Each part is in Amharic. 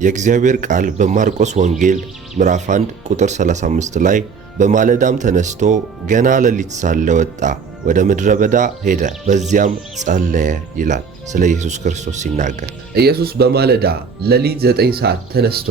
የእግዚአብሔር ቃል በማርቆስ ወንጌል ምዕራፍ 1 ቁጥር 35 ላይ በማለዳም ተነስቶ ገና ሌሊት ሳለ ወጣ፣ ወደ ምድረ በዳ ሄደ፣ በዚያም ጸለየ ይላል ስለ ኢየሱስ ክርስቶስ ሲናገር። ኢየሱስ በማለዳ ሌሊት 9 ሰዓት ተነስቶ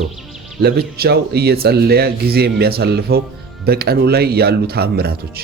ለብቻው እየጸለየ ጊዜ የሚያሳልፈው በቀኑ ላይ ያሉ ተአምራቶች፣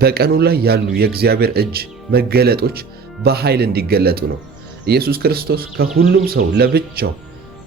በቀኑ ላይ ያሉ የእግዚአብሔር እጅ መገለጦች በኃይል እንዲገለጡ ነው። ኢየሱስ ክርስቶስ ከሁሉም ሰው ለብቻው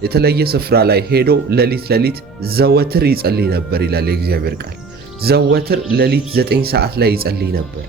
የተለየ ስፍራ ላይ ሄዶ ሌሊት ዘወትር ይጸልይ ነበር ይላል የእግዚአብሔር ቃል። ዘወትር ሌሊት 9 ሰዓት ላይ ይጸልይ ነበር።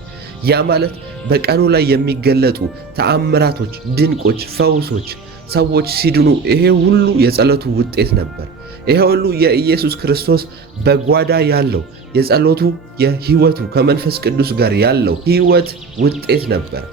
ያ ማለት በቀኑ ላይ የሚገለጡ ተአምራቶች፣ ድንቆች፣ ፈውሶች፣ ሰዎች ሲድኑ ይሄ ሁሉ የጸሎቱ ውጤት ነበር። ይሄ ሁሉ የኢየሱስ ክርስቶስ በጓዳ ያለው የጸሎቱ የሕይወቱ ከመንፈስ ቅዱስ ጋር ያለው ሕይወት ውጤት ነበር።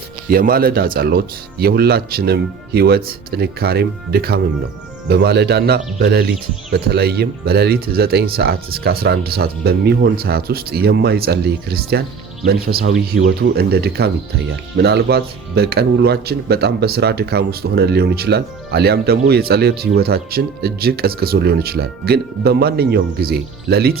የማለዳ ጸሎት የሁላችንም ሕይወት ጥንካሬም ድካምም ነው። በማለዳና በሌሊት በተለይም በሌሊት 9 ሰዓት እስከ 11 ሰዓት በሚሆን ሰዓት ውስጥ የማይጸልይ ክርስቲያን መንፈሳዊ ሕይወቱ እንደ ድካም ይታያል። ምናልባት በቀን ውሏችን በጣም በሥራ ድካም ውስጥ ሆነን ሊሆን ይችላል። አሊያም ደግሞ የጸሎት ሕይወታችን እጅግ ቀዝቅዞ ሊሆን ይችላል። ግን በማንኛውም ጊዜ ሌሊት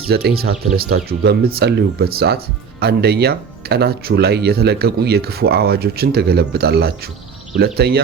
9 ሰዓት ተነስታችሁ በምትጸልዩበት ሰዓት አንደኛ ቀናችሁ ላይ የተለቀቁ የክፉ አዋጆችን ትገለብጣላችሁ። ሁለተኛ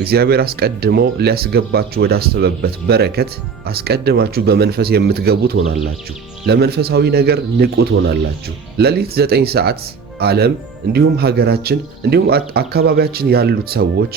እግዚአብሔር አስቀድሞ ሊያስገባችሁ ወዳሰበበት በረከት አስቀድማችሁ በመንፈስ የምትገቡ ትሆናላችሁ። ለመንፈሳዊ ነገር ንቁ ትሆናላችሁ። ሌሊት 9 ሰዓት ዓለም እንዲሁም ሀገራችን እንዲሁም አካባቢያችን ያሉት ሰዎች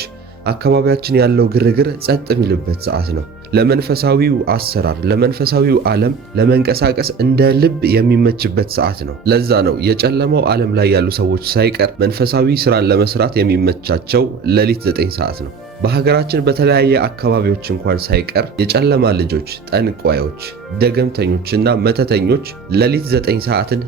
አካባቢያችን ያለው ግርግር ጸጥ የሚልበት ሰዓት ነው። ለመንፈሳዊው አሰራር ለመንፈሳዊው ዓለም ለመንቀሳቀስ እንደ ልብ የሚመችበት ሰዓት ነው። ለዛ ነው የጨለማው ዓለም ላይ ያሉ ሰዎች ሳይቀር መንፈሳዊ ስራን ለመስራት የሚመቻቸው ሌሊት 9 ሰዓት ነው። በሀገራችን በተለያየ አካባቢዎች እንኳን ሳይቀር የጨለማ ልጆች፣ ጠንቋዮች፣ ደገምተኞችና መተተኞች ሌሊት 9 ሰዓትን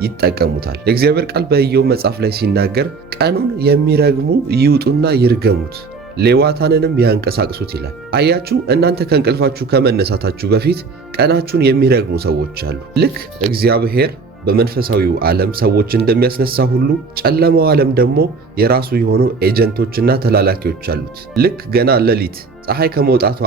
ይጠቀሙታል። የእግዚአብሔር ቃል በኢዮብ መጽሐፍ ላይ ሲናገር ቀኑን የሚረግሙ ይውጡና ይርገሙት፣ ሌዋታንንም ያንቀሳቅሱት ይላል። አያችሁ፣ እናንተ ከእንቅልፋችሁ ከመነሳታችሁ በፊት ቀናችሁን የሚረግሙ ሰዎች አሉ። ልክ እግዚአብሔር በመንፈሳዊው ዓለም ሰዎች እንደሚያስነሳ ሁሉ ጨለማው ዓለም ደግሞ የራሱ የሆኑ ኤጀንቶችና ተላላኪዎች አሉት። ልክ ገና ሌሊት ፀሐይ ከመውጣቷ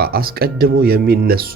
አስቀድሞ የሚነሱ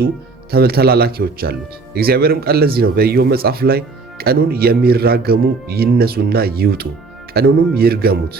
ተላላኪዎች አሉት። እግዚአብሔርም ቃል ለዚህ ነው በኢዮብ መጽሐፍ ላይ ቀኑን የሚራገሙ ይነሱና ይውጡ፣ ቀኑንም ይርገሙት፣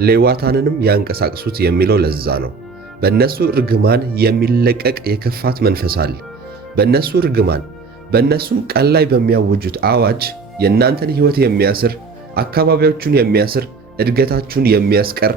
ሌዋታንንም ያንቀሳቅሱት የሚለው ለዛ ነው። በእነሱ ርግማን የሚለቀቅ የክፋት መንፈስ አለ። በእነሱ ርግማን በእነሱም ቀን ላይ በሚያውጁት አዋጅ የእናንተን ሕይወት የሚያስር፣ አካባቢዎቹን የሚያስር፣ እድገታችሁን የሚያስቀር፣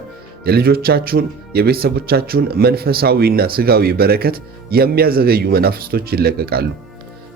የልጆቻችሁን የቤተሰቦቻችሁን መንፈሳዊና ሥጋዊ በረከት የሚያዘገዩ መናፍስቶች ይለቀቃሉ።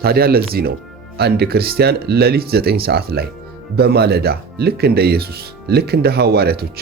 ታዲያ ለዚህ ነው አንድ ክርስቲያን ሌሊት 9 ሰዓት ላይ በማለዳ ልክ እንደ ኢየሱስ ልክ እንደ ሐዋርያቶች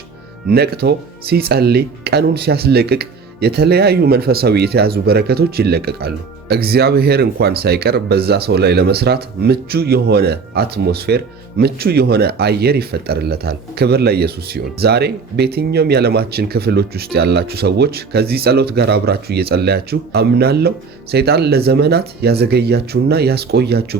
ነቅቶ ሲጸልይ ቀኑን ሲያስለቅቅ የተለያዩ መንፈሳዊ የተያዙ በረከቶች ይለቀቃሉ። እግዚአብሔር እንኳን ሳይቀር በዛ ሰው ላይ ለመስራት ምቹ የሆነ አትሞስፌር፣ ምቹ የሆነ አየር ይፈጠርለታል። ክብር ለኢየሱስ ሲሆን ዛሬ በየትኛውም የዓለማችን ክፍሎች ውስጥ ያላችሁ ሰዎች ከዚህ ጸሎት ጋር አብራችሁ እየጸለያችሁ አምናለሁ ሰይጣን ለዘመናት ያዘገያችሁና ያስቆያችሁ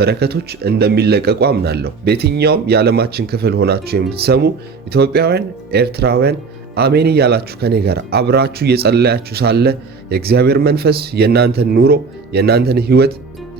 በረከቶች እንደሚለቀቁ አምናለሁ። በየትኛውም የዓለማችን ክፍል ሆናችሁ የምትሰሙ ኢትዮጵያውያን፣ ኤርትራውያን አሜን እያላችሁ ከኔ ጋር አብራችሁ እየጸለያችሁ ሳለ የእግዚአብሔር መንፈስ የእናንተን ኑሮ፣ የእናንተን ሕይወት፣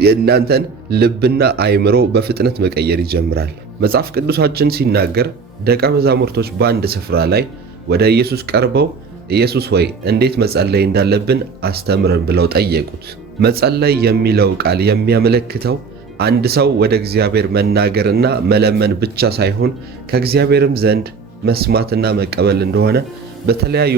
የእናንተን ልብና አእምሮ በፍጥነት መቀየር ይጀምራል። መጽሐፍ ቅዱሳችን ሲናገር ደቀ መዛሙርቶች በአንድ ስፍራ ላይ ወደ ኢየሱስ ቀርበው ኢየሱስ ሆይ እንዴት መጸለይ እንዳለብን አስተምረን ብለው ጠየቁት። መጸለይ የሚለው ቃል የሚያመለክተው አንድ ሰው ወደ እግዚአብሔር መናገርና መለመን ብቻ ሳይሆን ከእግዚአብሔርም ዘንድ መስማትና መቀበል እንደሆነ በተለያዩ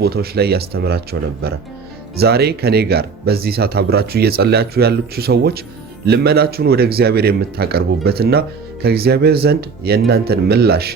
ቦታዎች ላይ ያስተምራቸው ነበረ። ዛሬ ከኔ ጋር በዚህ ሰዓት አብራችሁ እየጸለያችሁ ያላችሁ ሰዎች ልመናችሁን ወደ እግዚአብሔር የምታቀርቡበትና ከእግዚአብሔር ዘንድ የእናንተን ምላሽ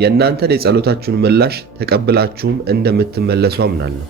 የእናንተን የጸሎታችሁን ምላሽ ተቀብላችሁም እንደምትመለሱ አምናለሁ።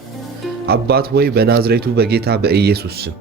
አባት ሆይ በናዝሬቱ በጌታ በኢየሱስ ስም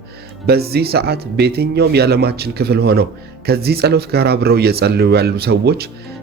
በዚህ ሰዓት በየትኛውም የዓለማችን ክፍል ሆነው ከዚህ ጸሎት ጋር አብረው እየጸለዩ ያሉ ሰዎች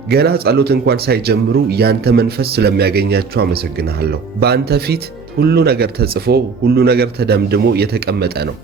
ገና ጸሎት እንኳን ሳይጀምሩ ያንተ መንፈስ ስለሚያገኛቸው አመሰግናለሁ። በአንተ ፊት ሁሉ ነገር ተጽፎ ሁሉ ነገር ተደምድሞ የተቀመጠ ነው።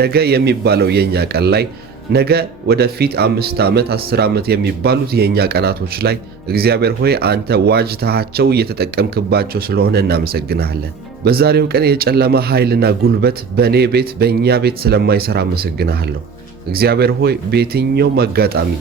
ነገ የሚባለው የኛ ቀን ላይ ነገ ወደፊት 5 ዓመት 10 ዓመት የሚባሉት የኛ ቀናቶች ላይ እግዚአብሔር ሆይ አንተ ዋጅታቸው እየተጠቀምክባቸው ስለሆነ እናመሰግናለን። በዛሬው ቀን የጨለማ ኃይልና ጉልበት በእኔ ቤት በእኛ ቤት ስለማይሠራ አመሰግንሃለሁ። እግዚአብሔር ሆይ በየትኛውም አጋጣሚ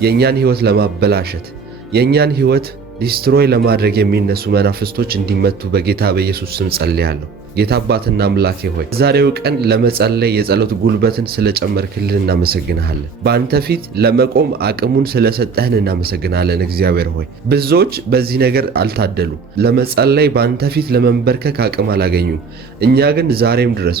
የእኛን ሕይወት ለማበላሸት የእኛን ሕይወት ዲስትሮይ ለማድረግ የሚነሱ መናፍስቶች እንዲመቱ በጌታ በኢየሱስ ስም ጸልያለሁ። ጌታ አባትና አምላኬ ሆይ ዛሬው ቀን ለመጸለይ የጸሎት ጉልበትን ስለጨመርክልን እናመሰግንሃለን። በአንተ ፊት ለመቆም አቅሙን ስለሰጠህን እናመሰግናለን። እግዚአብሔር ሆይ ብዙዎች በዚህ ነገር አልታደሉ፣ ለመጸለይ በአንተ ፊት ለመንበርከክ አቅም አላገኙም። እኛ ግን ዛሬም ድረስ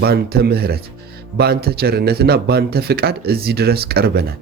በአንተ ምሕረት፣ በአንተ ቸርነትና በአንተ ፍቃድ እዚህ ድረስ ቀርበናል።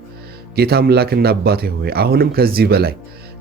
ጌታ አምላክና አባቴ ሆይ አሁንም ከዚህ በላይ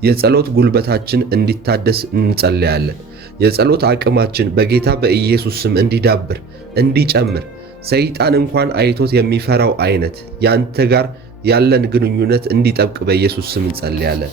የጸሎት ጉልበታችን እንዲታደስ እንጸልያለን። የጸሎት አቅማችን በጌታ በኢየሱስ ስም እንዲዳብር እንዲጨምር፣ ሰይጣን እንኳን አይቶት የሚፈራው አይነት ያንተ ጋር ያለን ግንኙነት እንዲጠብቅ በኢየሱስ ስም እንጸልያለን።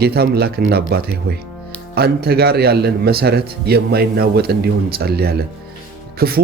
ጌታ አምላክና አባቴ ሆይ አንተ ጋር ያለን መሰረት የማይናወጥ እንዲሆን እንጸልያለን። ክፉ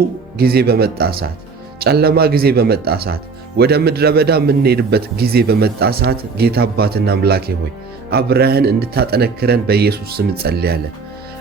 ጊዜ በመጣ ሰዓት፣ ጨለማ ጊዜ በመጣ ሰዓት፣ ወደ ምድረ በዳ የምንሄድበት ጊዜ በመጣ ሰዓት ጌታ አባትና አምላኬ ሆይ አብረህን እንድታጠነክረን በኢየሱስ ስም እንጸልያለን።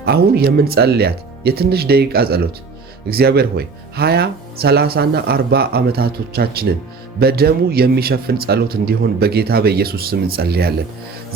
አሁን የምንጸልያት የትንሽ ደቂቃ ጸሎት እግዚአብሔር ሆይ 20፣ 30ና 40 ዓመታቶቻችንን በደሙ የሚሸፍን ጸሎት እንዲሆን በጌታ በኢየሱስ ስም እንጸልያለን።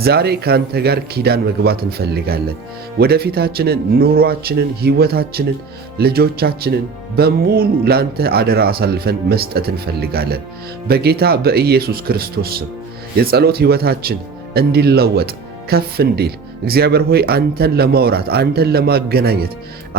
ዛሬ ካንተ ጋር ኪዳን መግባት እንፈልጋለን። ወደፊታችንን፣ ኑሯችንን፣ ሕይወታችንን፣ ልጆቻችንን በሙሉ ላንተ አደራ አሳልፈን መስጠት እንፈልጋለን። በጌታ በኢየሱስ ክርስቶስ ስም የጸሎት ሕይወታችን እንዲለወጥ ከፍ እንዲል እግዚአብሔር ሆይ አንተን ለማውራት፣ አንተን ለማገናኘት፣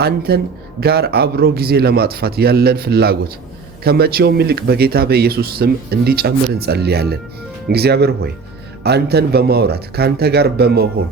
አንተን ጋር አብሮ ጊዜ ለማጥፋት ያለን ፍላጎት ከመቼውም ይልቅ በጌታ በኢየሱስ ስም እንዲጨምር እንጸልያለን። እግዚአብሔር ሆይ አንተን በማውራት ካንተ ጋር በመሆን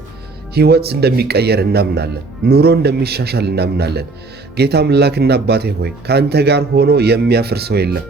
ሕይወት እንደሚቀየር እናምናለን። ኑሮ እንደሚሻሻል እናምናለን። ጌታ አምላክና አባቴ ሆይ ካንተ ጋር ሆኖ የሚያፍር ሰው የለም።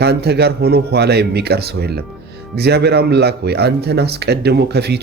ካንተ ጋር ሆኖ ኋላ የሚቀር ሰው የለም። እግዚአብሔር አምላክ ሆይ አንተን አስቀድሞ ከፊቱ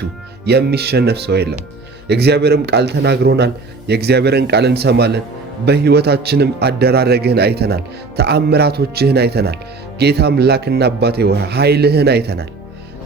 የሚሸነፍ ሰው የለም። የእግዚአብሔርም ቃል ተናግሮናል። የእግዚአብሔርን ቃል እንሰማለን። በሕይወታችንም አደራረግህን አይተናል። ተአምራቶችህን አይተናል። ጌታ አምላክና አባቴ ሆይ ኃይልህን አይተናል።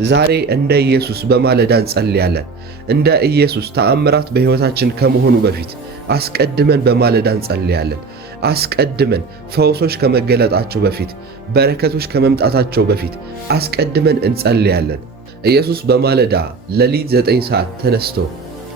ዛሬ እንደ ኢየሱስ በማለዳ እንጸልያለን። እንደ ኢየሱስ ተአምራት በሕይወታችን ከመሆኑ በፊት አስቀድመን በማለዳ እንጸልያለን። አስቀድመን ፈውሶች ከመገለጣቸው በፊት፣ በረከቶች ከመምጣታቸው በፊት አስቀድመን እንጸልያለን። ኢየሱስ በማለዳ ሌሊት 9 ሰዓት ተነስቶ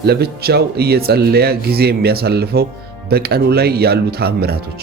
ለብቻው እየጸለየ ጊዜ የሚያሳልፈው በቀኑ ላይ ያሉ ተአምራቶች፣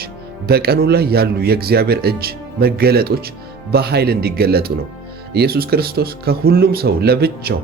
በቀኑ ላይ ያሉ የእግዚአብሔር እጅ መገለጦች በኃይል እንዲገለጡ ነው። ኢየሱስ ክርስቶስ ከሁሉም ሰው ለብቻው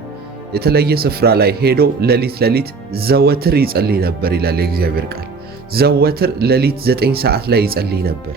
የተለየ ስፍራ ላይ ሄዶ ሌሊት ዘወትር ይጸልይ ነበር ይላል የእግዚአብሔር ቃል። ዘወትር ሌሊት 9 ሰዓት ላይ ይጸልይ ነበር።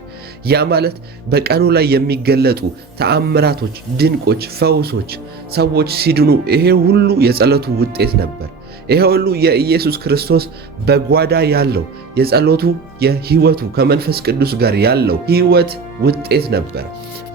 ያ ማለት በቀኑ ላይ የሚገለጡ ተአምራቶች፣ ድንቆች፣ ፈውሶች፣ ሰዎች ሲድኑ ይሄ ሁሉ የጸሎቱ ውጤት ነበር። ይሄ ሁሉ የኢየሱስ ክርስቶስ በጓዳ ያለው የጸሎቱ የሕይወቱ ከመንፈስ ቅዱስ ጋር ያለው ሕይወት ውጤት ነበር።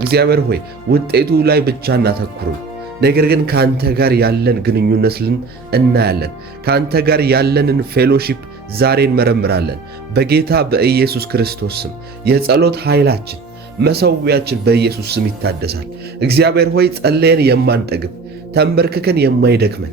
እግዚአብሔር ሆይ ውጤቱ ላይ ብቻ እናተኩር፣ ነገር ግን ካንተ ጋር ያለን ግንኙነትን እናያለን። ካንተ ጋር ያለንን ፌሎሺፕ ዛሬ እንመረምራለን። በጌታ በኢየሱስ ክርስቶስ ስም የጸሎት ኃይላችን መሠዊያችን በኢየሱስ ስም ይታደሳል። እግዚአብሔር ሆይ ጸለየን የማንጠግብ ተንበርክከን የማይደክመን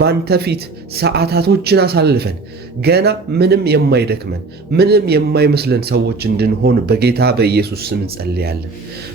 ባንተ ፊት ሰዓታቶችን አሳልፈን ገና ምንም የማይደክመን ምንም የማይመስለን ሰዎች እንድንሆን በጌታ በኢየሱስ ስም እንጸልያለን።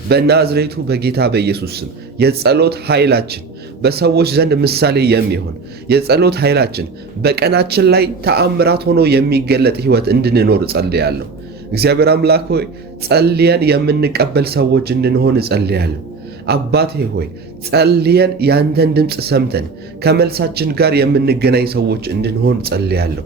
በናዝሬቱ በጌታ በኢየሱስ ስም የጸሎት ኃይላችን በሰዎች ዘንድ ምሳሌ የሚሆን የጸሎት ኃይላችን በቀናችን ላይ ተአምራት ሆኖ የሚገለጥ ሕይወት እንድንኖር ጸልያለሁ። እግዚአብሔር አምላክ ሆይ ጸልየን የምንቀበል ሰዎች እንድንሆን ጸልያለሁ። አባቴ ሆይ ጸልየን ያንተን ድምፅ ሰምተን ከመልሳችን ጋር የምንገናኝ ሰዎች እንድንሆን ጸልያለሁ።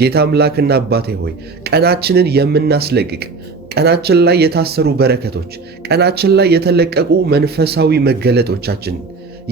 ጌታ አምላክና አባቴ ሆይ ቀናችንን የምናስለቅቅ፣ ቀናችን ላይ የታሰሩ በረከቶች፣ ቀናችን ላይ የተለቀቁ መንፈሳዊ መገለጦቻችን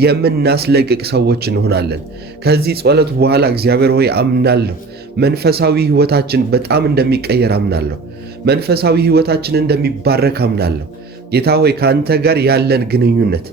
የምናስለቅቅ ሰዎች እንሆናለን። ከዚህ ጸሎት በኋላ እግዚአብሔር ሆይ አምናለሁ መንፈሳዊ ሕይወታችን በጣም እንደሚቀየር አምናለሁ። መንፈሳዊ ሕይወታችን እንደሚባረክ አምናለሁ። ጌታ ሆይ ካንተ ጋር ያለን ግንኙነት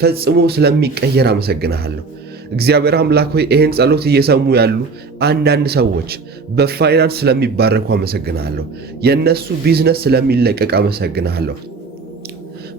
ፈጽሞ ስለሚቀየር አመሰግንሃለሁ። እግዚአብሔር አምላክ ሆይ ይህን ጸሎት እየሰሙ ያሉ አንዳንድ ሰዎች በፋይናንስ ስለሚባረኩ አመሰግንሃለሁ። የነሱ ቢዝነስ ስለሚለቀቅ አመሰግንሃለሁ።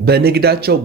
በንግዳቸው፣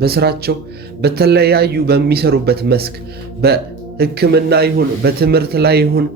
በስራቸው፣ በተለያዩ በሚሰሩበት መስክ በሕክምና ይሁን በትምህርት ላይ ይሁን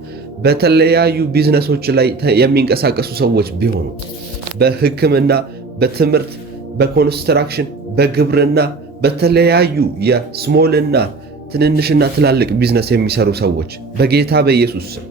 በተለያዩ ቢዝነሶች ላይ የሚንቀሳቀሱ ሰዎች ቢሆኑ፣ በሕክምና፣ በትምህርት፣ በኮንስትራክሽን፣ በግብርና፣ በተለያዩ የስሞልና ትንንሽና ትላልቅ ቢዝነስ የሚሰሩ ሰዎች በጌታ በኢየሱስ ስም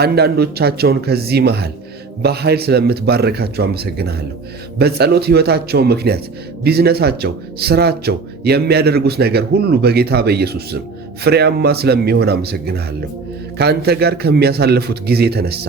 አንዳንዶቻቸውን ከዚህ መሃል በኃይል ስለምትባረካቸው አመሰግናለሁ። በጸሎት ሕይወታቸው ምክንያት ቢዝነሳቸው፣ ስራቸው፣ የሚያደርጉት ነገር ሁሉ በጌታ በኢየሱስ ስም ፍሬያማ ስለሚሆን አመሰግናለሁ። ከአንተ ጋር ከሚያሳልፉት ጊዜ የተነሳ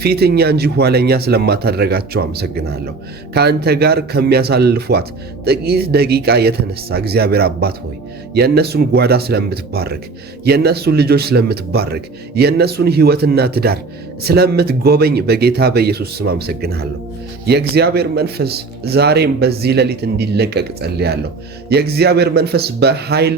ፊተኛ እንጂ ኋለኛ ስለማታደርጋቸው አመሰግናለሁ። ከአንተ ጋር ከሚያሳልፏት ጥቂት ደቂቃ የተነሳ እግዚአብሔር አባት ሆይ የእነሱን ጓዳ ስለምትባርክ፣ የእነሱን ልጆች ስለምትባርክ፣ የእነሱን ሕይወትና ትዳር ስለምትጎበኝ በጌታ በኢየሱስ ስም አመሰግናለሁ። የእግዚአብሔር መንፈስ ዛሬም በዚህ ሌሊት እንዲለቀቅ ጸልያለሁ። የእግዚአብሔር መንፈስ በኃይል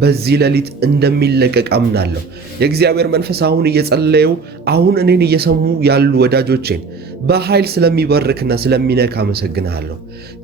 በዚህ ሌሊት እንደሚለቀቅ አምናለሁ። የእግዚአብሔር መንፈስ አሁን እየጸለዩ አሁን እኔን እየሰሙ ያሉ ወዳጆቼን በኃይል ስለሚባርክና ስለሚነካ አመሰግናለሁ።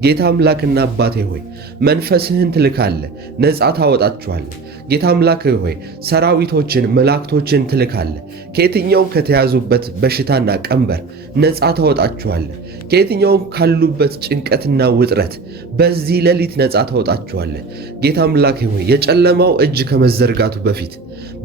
ጌታ አምላክና አባቴ ሆይ መንፈስህን ትልካለህ፣ ነፃ ታወጣቸዋለህ። ጌታ አምላክ ሆይ ሰራዊቶችን፣ መላእክቶችን ትልካለህ። ከየትኛውም ከተያዙበት በሽታና ቀንበር ነፃ ታወጣቸዋለህ። ከየትኛውም ካሉበት ጭንቀትና ውጥረት በዚህ ሌሊት ነፃ ታወጣቸዋለህ። ጌታ አምላክ ሆይ የጨለማው እጅ ከመዘርጋቱ በፊት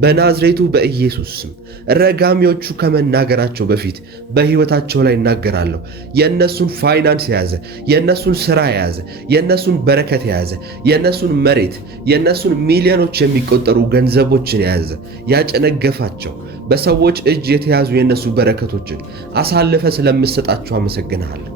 በናዝሬቱ በኢየሱስ ስም ረጋሚዎቹ ከመናገራቸው በፊት በሕይወታቸው ላይ እናገራለሁ። የእነሱን ፋይናንስ የያዘ፣ የእነሱን ሥራ የያዘ፣ የእነሱን በረከት የያዘ፣ የእነሱን መሬት፣ የእነሱን ሚሊዮኖች የሚቆጠሩ ገንዘቦችን የያዘ ያጨነገፋቸው በሰዎች እጅ የተያዙ የእነሱ በረከቶችን አሳልፈ ስለምሰጣቸው አመሰግንሃለሁ።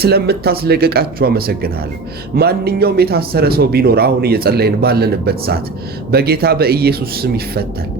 ስለምታስለቅቃቸው አመሰግንሃለሁ። ማንኛውም የታሰረ ሰው ቢኖር አሁን እየጸለይን ባለንበት ሰዓት በጌታ በኢየሱስ ስም ይፈታል።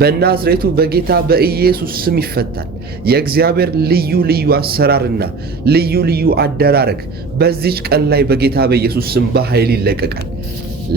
በናዝሬቱ በጌታ በኢየሱስ ስም ይፈታል። የእግዚአብሔር ልዩ ልዩ አሰራርና ልዩ ልዩ አደራረግ በዚች ቀን ላይ በጌታ በኢየሱስ ስም በኃይል ይለቀቃል።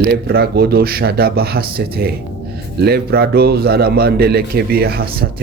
ሌብራጎዶ ሻዳ ባሐሰቴ ሌብራዶ ዛናማንዴሌ ኬቢያ ሐሳቴ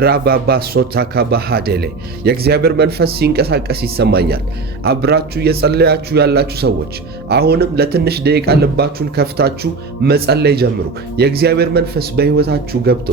ራባባ ሶታካ ባሃዴሌ የእግዚአብሔር መንፈስ ሲንቀሳቀስ ይሰማኛል። አብራችሁ የጸለያችሁ ያላችሁ ሰዎች አሁንም ለትንሽ ደቂቃ ልባችሁን ከፍታችሁ መጸለይ ጀምሩ። የእግዚአብሔር መንፈስ በሕይወታችሁ ገብቶ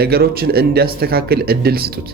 ነገሮችን እንዲያስተካክል እድል ስጡት።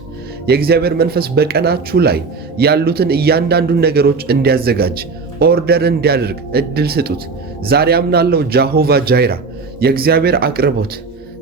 የእግዚአብሔር መንፈስ በቀናችሁ ላይ ያሉትን እያንዳንዱን ነገሮች እንዲያዘጋጅ፣ ኦርደር እንዲያደርግ እድል ስጡት። ዛሬ አምናለሁ ጃሆቫ ጃይራ የእግዚአብሔር አቅርቦት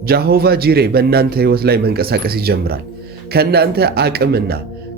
ጃሆቫ ጂሬ በእናንተ ሕይወት ላይ መንቀሳቀስ ይጀምራል። ከእናንተ አቅምና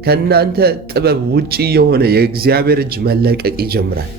ከእናንተ ጥበብ ውጪ የሆነ የእግዚአብሔር እጅ መለቀቅ ይጀምራል።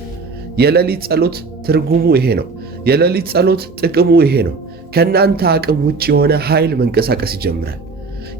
የሌሊት ጸሎት ትርጉሙ ይሄ ነው። የሌሊት ጸሎት ጥቅሙ ይሄ ነው። ከእናንተ አቅም ውጪ የሆነ ኃይል መንቀሳቀስ ይጀምራል።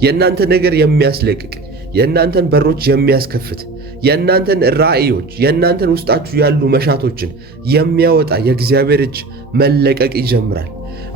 የእናንተ ነገር የሚያስለቅቅ፣ የእናንተን በሮች የሚያስከፍት፣ የእናንተን ራእዮች፣ የእናንተን ውስጣችሁ ያሉ መሻቶችን የሚያወጣ የእግዚአብሔር እጅ መለቀቅ ይጀምራል።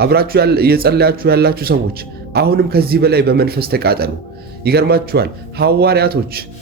አብራችሁ የጸለያችሁ ያላችሁ ሰዎች አሁንም ከዚህ በላይ በመንፈስ ተቃጠሉ። ይገርማችኋል፣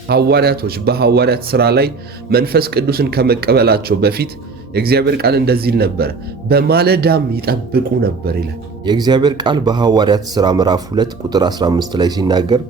ሐዋርያቶች በሐዋርያት ሥራ ላይ መንፈስ ቅዱስን ከመቀበላቸው በፊት የእግዚአብሔር ቃል እንደዚህ ነበር፣ በማለዳም ይጠብቁ ነበር ይላል። የእግዚአብሔር ቃል በሐዋርያት ሥራ ምዕራፍ 2 ቁጥር 15 ላይ ሲናገር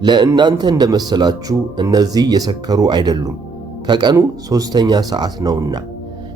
ለእናንተ እንደመሰላችሁ እነዚህ የሰከሩ አይደሉም፣ ከቀኑ 3ኛ ሰዓት ነውና፣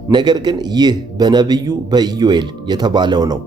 ነገር ግን ይህ በነቢዩ በኢዮኤል የተባለው ነው።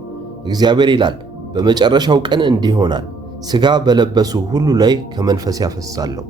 እግዚአብሔር ይላል በመጨረሻው ቀን እንዲህ ይሆናል፣ ሥጋ በለበሱ ሁሉ ላይ ከመንፈስ ያፈሳለሁ፣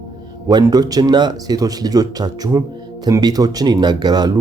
ወንዶችና ሴቶች ልጆቻችሁም ትንቢቶችን ይናገራሉ፣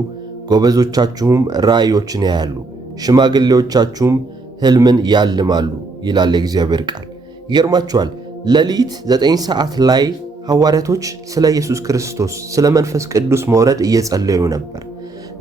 ጎበዞቻችሁም ራእዮችን ያያሉ፣ ሽማግሌዎቻችሁም ሕልምን ያልማሉ ይላል የእግዚአብሔር ቃል። ይገርማችኋል፣ ሌሊት 9 ሰዓት ላይ ሐዋርያቶች ስለ ኢየሱስ ክርስቶስ ስለ መንፈስ ቅዱስ መውረድ እየጸለዩ ነበር።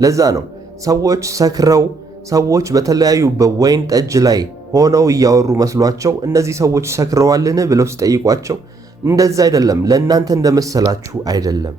ለዛ ነው ሰዎች ሰክረው፣ ሰዎች በተለያዩ በወይን ጠጅ ላይ ሆነው እያወሩ መስሏቸው እነዚህ ሰዎች ሰክረዋልን ብለው ሲጠይቋቸው እንደዛ አይደለም፣ ለእናንተ እንደመሰላችሁ አይደለም፣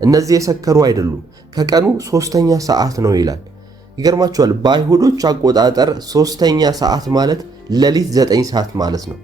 እነዚህ የሰከሩ አይደሉም፣ ከቀኑ 3ኛ ሰዓት ነው ይላል። ይገርማችኋል፣ በአይሁዶች አቆጣጠር 3ኛ ሰዓት ማለት ሌሊት 9 ሰዓት ማለት ነው።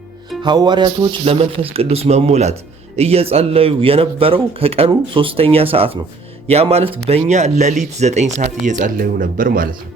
ሐዋርያቶች ለመንፈስ ቅዱስ መሞላት እየጸለዩ የነበረው ከቀኑ 3ኛ ሰዓት ነው። ያ ማለት በእኛ ሌሊት 9 ሰዓት እየጸለዩ ነበር ማለት ነው።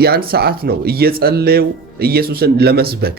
ያን ሰዓት ነው እየጸለዩ ኢየሱስን ለመስበክ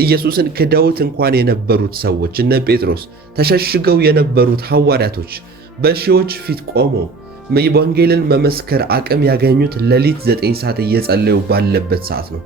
ኢየሱስን ክደውት እንኳን የነበሩት ሰዎች እነ ጴጥሮስ ተሸሽገው የነበሩት ሐዋርያቶች በሺዎች ፊት ቆመው ወንጌልን መመስከር አቅም ያገኙት ሌሊት 9 ሰዓት እየጸለዩ ባለበት ሰዓት ነው።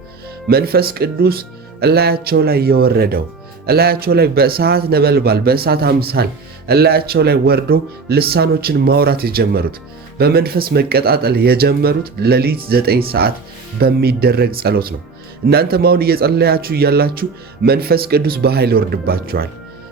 መንፈስ ቅዱስ እላያቸው ላይ የወረደው እላያቸው ላይ በእሳት ነበልባል በእሳት አምሳል እላያቸው ላይ ወርዶ ልሳኖችን ማውራት የጀመሩት በመንፈስ መቀጣጠል የጀመሩት ሌሊት 9 ሰዓት በሚደረግ ጸሎት ነው። እናንተም አሁን እየጸለያችሁ እያላችሁ መንፈስ ቅዱስ በኃይል ይወርድባችኋል።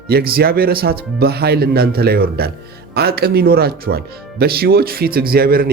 የእግዚአብሔር እሳት በኃይል እናንተ ላይ ይወርዳል። አቅም ይኖራችኋል። በሺዎች ፊት እግዚአብሔርን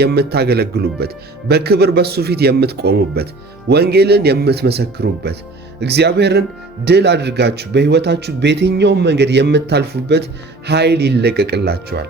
የምታገለግሉበት በክብር በሱ ፊት የምትቆሙበት ወንጌልን የምትመሰክሩበት እግዚአብሔርን ድል አድርጋችሁ በሕይወታችሁ በየትኛውም መንገድ የምታልፉበት ኃይል ይለቀቅላችኋል።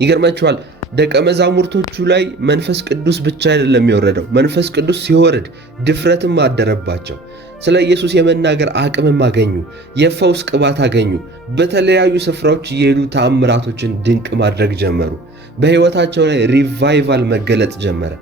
ይገርማችኋል። ደቀ መዛሙርቶቹ ላይ መንፈስ ቅዱስ ብቻ አይደለም የወረደው። መንፈስ ቅዱስ ሲወርድ ድፍረትም አደረባቸው። ስለ ኢየሱስ የመናገር አቅምም አገኙ። የፈውስ ቅባት አገኙ። በተለያዩ ስፍራዎች እየሄዱ ተአምራቶችን ድንቅ ማድረግ ጀመሩ። በሕይወታቸው ላይ ሪቫይቫል መገለጥ ጀመረ።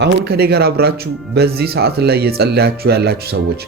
አሁን ከኔ ጋር አብራችሁ በዚህ ሰዓት ላይ የጸለያችሁ ያላችሁ ሰዎች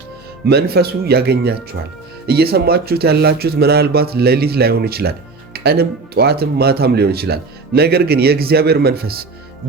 መንፈሱ ያገኛችኋል። እየሰማችሁት ያላችሁት ምናልባት ሌሊት ላይሆን ይችላል፣ ቀንም ጠዋትም ማታም ሊሆን ይችላል። ነገር ግን የእግዚአብሔር መንፈስ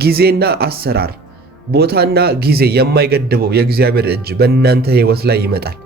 ጊዜና አሰራር ቦታና ጊዜ የማይገድበው የእግዚአብሔር እጅ በእናንተ ሕይወት ላይ ይመጣል።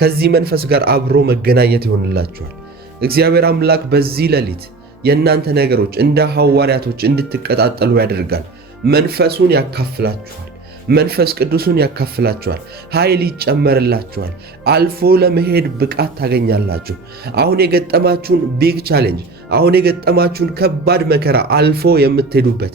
ከዚህ መንፈስ ጋር አብሮ መገናኘት ይሆንላችኋል። እግዚአብሔር አምላክ በዚህ ሌሊት የእናንተ ነገሮች እንደ ሐዋርያቶች እንድትቀጣጠሉ ያደርጋል። መንፈሱን ያካፍላችኋል። መንፈስ ቅዱሱን ያካፍላችኋል። ኃይል ይጨመርላችኋል። አልፎ ለመሄድ ብቃት ታገኛላችሁ። አሁን የገጠማችሁን ቢግ ቻሌንጅ፣ አሁን የገጠማችሁን ከባድ መከራ አልፎ የምትሄዱበት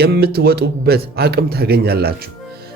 የምትወጡበት አቅም ታገኛላችሁ።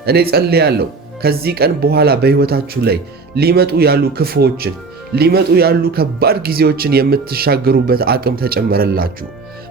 እኔ ጸልያለሁ ከዚህ ቀን በኋላ በሕይወታችሁ ላይ ሊመጡ ያሉ ክፉዎችን ሊመጡ ያሉ ከባድ ጊዜዎችን የምትሻገሩበት አቅም ተጨመረላችሁ።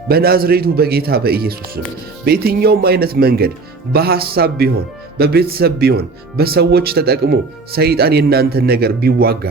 በናዝሬቱ በጌታ በኢየሱስ ስም በየትኛውም አይነት መንገድ በሐሳብ ቢሆን በቤተሰብ ቢሆን በሰዎች ተጠቅሞ ሰይጣን የእናንተን ነገር ቢዋጋ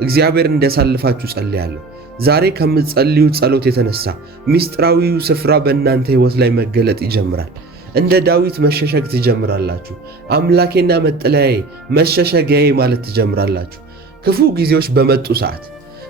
እግዚአብሔር እንዲያሳልፋችሁ ጸልያለሁ። ዛሬ ከምትጸልዩ ጸሎት የተነሳ ምስጢራዊው ስፍራ በእናንተ ሕይወት ላይ መገለጥ ይጀምራል። እንደ ዳዊት መሸሸግ ትጀምራላችሁ። አምላኬና መጠለያዬ መሸሸጊያዬ ማለት ትጀምራላችሁ። ክፉ ጊዜዎች በመጡ ሰዓት፣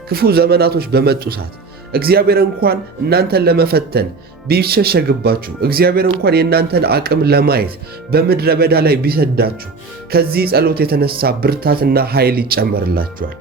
ክፉ ዘመናቶች በመጡ ሰዓት እግዚአብሔር እንኳን እናንተን ለመፈተን ቢሸሸግባችሁ፣ እግዚአብሔር እንኳን የእናንተን አቅም ለማየት በምድረ በዳ ላይ ቢሰዳችሁ፣ ከዚህ ጸሎት የተነሳ ብርታትና ኃይል ይጨመርላችኋል።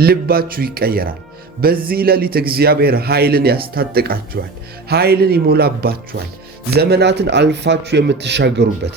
ልባችሁ ይቀየራል። በዚህ ሌሊት እግዚአብሔር ኃይልን ያስታጥቃችኋል። ኃይልን ይሞላባችኋል። ዘመናትን አልፋችሁ የምትሻገሩበት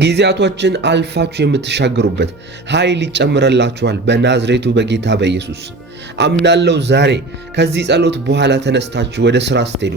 ጊዜያቶችን አልፋችሁ የምትሻገሩበት ኃይል ይጨምረላችኋል በናዝሬቱ በጌታ በኢየሱስ አምናለሁ። ዛሬ ከዚህ ጸሎት በኋላ ተነስታችሁ ወደ ሥራ ስትሄዱ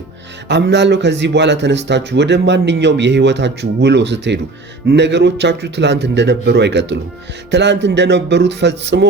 አምናለሁ። ከዚህ በኋላ ተነስታችሁ ወደ ማንኛውም የሕይወታችሁ ውሎ ስትሄዱ ነገሮቻችሁ ትላንት እንደነበሩ አይቀጥሉም። ትላንት እንደነበሩት ፈጽሞ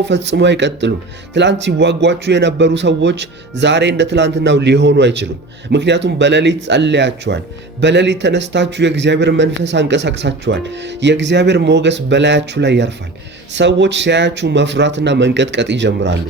አይቀጥሉም። ትላንት ሲዋጓችሁ የነበሩ ሰዎች ዛሬ እንደ ትላንትናው ሊሆኑ አይችሉም። ምክንያቱም በሌሊት ጸልያችኋል። በሌሊት ተነስታችሁ የእግዚአብሔር መንፈስ አንቀሳቅሳችኋል። የእግዚአብሔር ሞገስ በላያችሁ ላይ ያርፋል። ሰዎች ሲያያችሁ መፍራትና መንቀጥቀጥ ይጀምራሉ።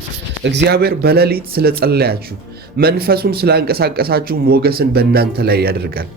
እግዚአብሔር በሌሊት ስለጸለያችሁ መንፈሱን ስላንቀሳቀሳችሁ ሞገስን በእናንተ ላይ ያደርጋል።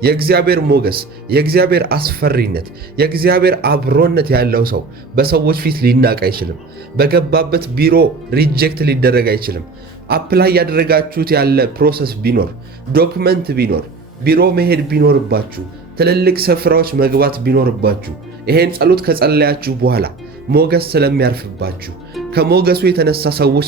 የእግዚአብሔር ሞገስ፣ የእግዚአብሔር አስፈሪነት፣ የእግዚአብሔር አብሮነት ያለው ሰው በሰዎች ፊት ሊናቅ አይችልም። በገባበት ቢሮ ሪጀክት ሊደረግ አይችልም። አፕላይ ያደረጋችሁት ያለ ፕሮሰስ ቢኖር፣ ዶክመንት ቢኖር፣ ቢሮ መሄድ ቢኖርባችሁ፣ ትልልቅ ስፍራዎች መግባት ቢኖርባችሁ ይሄን ጸሎት ከጸለያችሁ በኋላ ሞገስ ስለሚያርፍባችሁ ከሞገሱ የተነሳ ሰዎች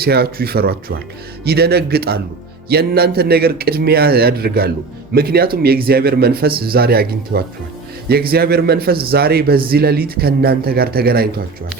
ሲያያችሁ ይፈሯችኋል፣ ይደነግጣሉ፣ የእናንተን ነገር ቅድሚያ ያደርጋሉ። ምክንያቱም የእግዚአብሔር መንፈስ ዛሬ አግኝቷችኋል። የእግዚአብሔር መንፈስ ዛሬ በዚህ ሌሊት ከእናንተ ጋር ተገናኝቷችኋል።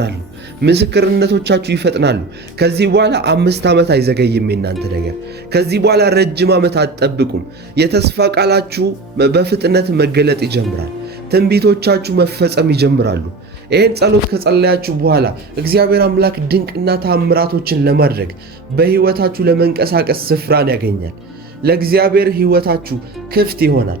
ምስክርነቶቻችሁ ይፈጥናሉ። ከዚህ በኋላ 5 ዓመት አይዘገይም የእናንተ ነገር። ከዚህ በኋላ ረጅም ዓመት አትጠብቁም። የተስፋ ቃላችሁ በፍጥነት መገለጥ ይጀምራል። ትንቢቶቻችሁ መፈጸም ይጀምራሉ። ይህን ጸሎት ከጸለያችሁ በኋላ እግዚአብሔር አምላክ ድንቅና ተአምራቶችን ለማድረግ በሕይወታችሁ ለመንቀሳቀስ ስፍራን ያገኛል። ለእግዚአብሔር ሕይወታችሁ ክፍት ይሆናል።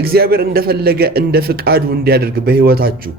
እግዚአብሔር እንደፈለገ እንደ ፍቃዱ እንዲያደርግ በሕይወታችሁ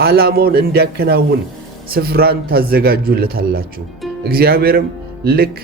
ዓላማውን እንዲያከናውን ስፍራን ታዘጋጁለታላችሁ። እግዚአብሔርም ልክ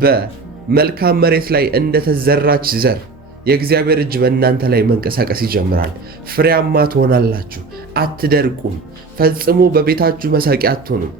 በመልካም መሬት ላይ እንደተዘራች ዘር የእግዚአብሔር እጅ በእናንተ ላይ መንቀሳቀስ ይጀምራል። ፍሬያማ ትሆናላችሁ፣ አትደርቁም። ፈጽሞ በቤታችሁ መሳቂያ አትሆኑም።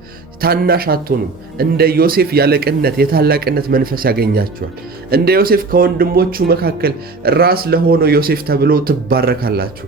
ታናሽ አትሆኑም። እንደ ዮሴፍ ያለቅነት የታላቅነት መንፈስ ያገኛችኋል። እንደ ዮሴፍ ከወንድሞቹ መካከል ራስ ለሆነው ዮሴፍ ተብሎ ትባረካላችሁ።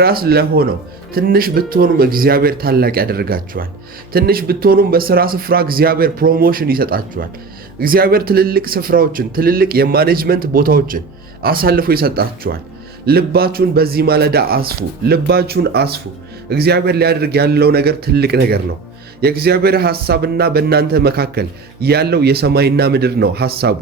ራስ ለሆነው ትንሽ ብትሆኑም እግዚአብሔር ታላቅ ያደርጋችኋል። ትንሽ ብትሆኑም በሥራ ስፍራ እግዚአብሔር ፕሮሞሽን ይሰጣችኋል። እግዚአብሔር ትልልቅ ስፍራዎችን፣ ትልልቅ የማኔጅመንት ቦታዎችን አሳልፎ ይሰጣችኋል። ልባችሁን በዚህ ማለዳ አስፉ። ልባችሁን አስፉ። እግዚአብሔር ሊያደርግ ያለው ነገር ትልቅ ነገር ነው። የእግዚአብሔር ሐሳብና በእናንተ መካከል ያለው የሰማይና ምድር ነው ሐሳቡ።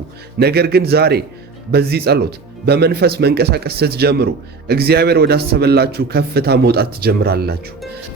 ነገር ግን ዛሬ በዚህ ጸሎት በመንፈስ መንቀሳቀስ ስትጀምሩ እግዚአብሔር ወዳሰበላችሁ ከፍታ መውጣት ትጀምራላችሁ።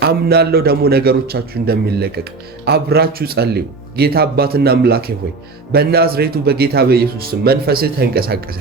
አምናለሁ ደግሞ ነገሮቻችሁ እንደሚለቀቅ። አብራችሁ ጸልዩ። ጌታ አባትና አምላኬ ሆይ በናዝሬቱ በጌታ በኢየሱስ ስም መንፈስህ ተንቀሳቀሰ።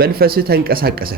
መንፈስህ ተንቀሳቀሰ።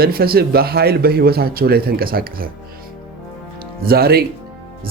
መንፈስህ በኃይል በሕይወታቸው ላይ ተንቀሳቀሰ።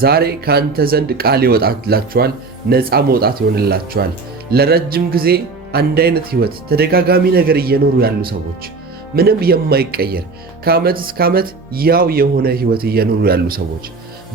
ዛሬ ካንተ ዘንድ ቃል ይወጣላችኋል። ነፃ መውጣት ይሆንላችኋል። ለረጅም ጊዜ አንድ አይነት ሕይወት ተደጋጋሚ ነገር እየኖሩ ያሉ ሰዎች፣ ምንም የማይቀየር ከዓመት እስከ ዓመት ያው የሆነ ሕይወት እየኖሩ ያሉ ሰዎች፣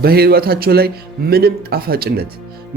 በሕይወታቸው ላይ ምንም ጣፋጭነት፣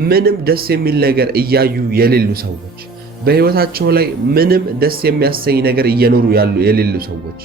ምንም ደስ የሚል ነገር እያዩ የሌሉ ሰዎች፣ በሕይወታቸው ላይ ምንም ደስ የሚያሰኝ ነገር እየኖሩ የሌሉ ሰዎች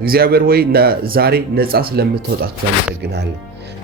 እግዚአብሔር ሆይ ዛሬ ነፃ ስለምታወጣቸው አመሰግናለሁ።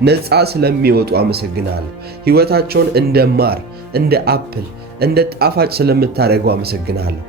ነፃ ስለሚወጡ አመሰግናለሁ። ሕይወታቸውን እንደ ማር፣ እንደ አፕል፣ እንደ ጣፋጭ ስለምታደርገው አመሰግናለሁ።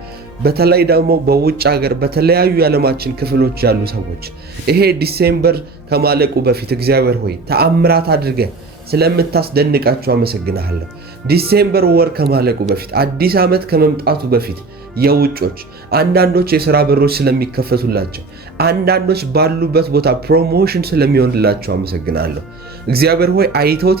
በተለይ ደግሞ በውጭ ሀገር በተለያዩ የዓለማችን ክፍሎች ያሉ ሰዎች ይሄ ዲሴምበር ከማለቁ በፊት እግዚአብሔር ሆይ ተአምራት አድርገህ ስለምታስደንቃቸው አመሰግናለሁ። ዲሴምበር ወር ከማለቁ በፊት አዲስ ዓመት ከመምጣቱ በፊት የውጮች አንዳንዶች የሥራ በሮች ስለሚከፈቱላቸው፣ አንዳንዶች ባሉበት ቦታ ፕሮሞሽን ስለሚሆንላቸው አመሰግናለሁ። እግዚአብሔር ሆይ አይተውት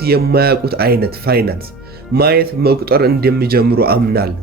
የማያውቁት አይነት ፋይናንስ ማየት መቁጠር እንደሚጀምሩ አምናለሁ።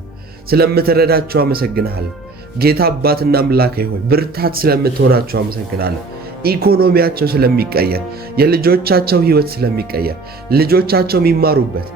ስለምትረዳቸው አመሰግናለሁ። ጌታ አባትና አምላኬ ሆይ ብርታት ስለምትሆናቸው አመሰግናለሁ። ኢኮኖሚያቸው ስለሚቀየር፣ የልጆቻቸው ሕይወት ስለሚቀየር፣ ልጆቻቸው የሚማሩበት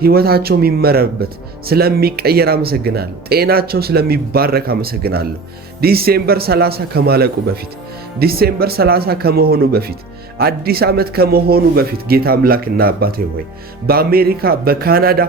ሕይወታቸው የሚመረበት ስለሚቀየር አመሰግናለሁ። ጤናቸው ስለሚባረክ አመሰግናለሁ። ዲሴምበር 30 ከማለቁ በፊት፣ ዲሴምበር 30 ከመሆኑ በፊት፣ አዲስ ዓመት ከመሆኑ በፊት ጌታ አምላክና አባቴ ሆይ በአሜሪካ፣ በካናዳ፣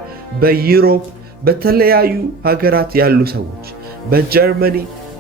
በዩሮፕ፣ በተለያዩ ሀገራት ያሉ ሰዎች፣ በጀርመኒ፣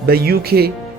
በዩኬ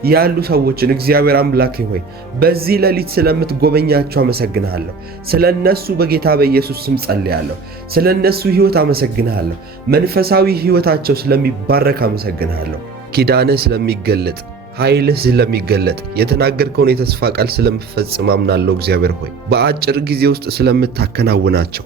ያሉ ሰዎችን እግዚአብሔር አምላኬ ሆይ በዚህ ሌሊት ስለምትጎበኛቸው አመሰግናለሁ። ስለነሱ በጌታ በኢየሱስ ስም ጸልያለሁ። ስለነሱ ሕይወት አመሰግናለሁ። መንፈሳዊ ሕይወታቸው ስለሚባረክ አመሰግናለሁ። ኪዳንህ ስለሚገለጥ፣ ኃይልህ ስለሚገለጥ፣ የተናገርከውን የተስፋ ቃል ስለምፈጽም አምናለሁ። እግዚአብሔር ሆይ በአጭር ጊዜ ውስጥ ስለምታከናውናቸው፣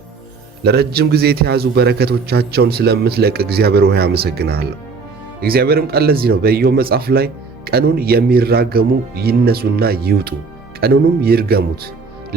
ለረጅም ጊዜ የተያዙ በረከቶቻቸውን ስለምትለቅ እግዚአብሔር ሆይ አመሰግናለሁ። እግዚአብሔርም ቃል ለዚህ ነው በኢዮብ መጽሐፍ ላይ ቀኑን የሚራገሙ ይነሱና ይውጡ፣ ቀኑንም ይርገሙት፣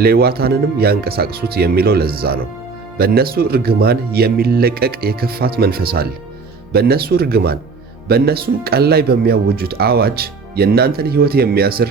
ሌዋታንንም ያንቀሳቅሱት የሚለው ለዛ ነው። በእነሱ ርግማን የሚለቀቅ የክፋት መንፈስ አለ። በእነሱ ርግማን፣ በእነሱ ቀን ላይ በሚያውጁት አዋጅ የእናንተን ሕይወት የሚያስር፣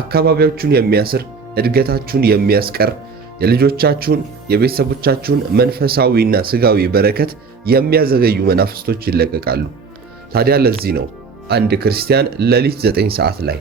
አካባቢዎቹን የሚያስር፣ እድገታችሁን የሚያስቀር፣ የልጆቻችሁን የቤተሰቦቻችሁን መንፈሳዊና ሥጋዊ በረከት የሚያዘገዩ መናፍስቶች ይለቀቃሉ። ታዲያ ለዚህ ነው አንድ ክርስቲያን ሌሊት 9 ሰዓት ላይ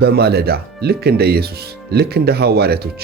በማለዳ ልክ እንደ ኢየሱስ ልክ እንደ ሐዋርያቶች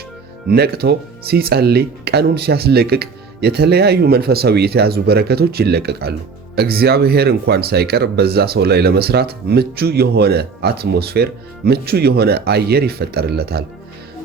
ነቅቶ ሲጸልይ ቀኑን ሲያስለቅቅ የተለያዩ መንፈሳዊ የተያዙ በረከቶች ይለቀቃሉ። እግዚአብሔር እንኳን ሳይቀር በዛ ሰው ላይ ለመስራት ምቹ የሆነ አትሞስፌር፣ ምቹ የሆነ አየር ይፈጠርለታል።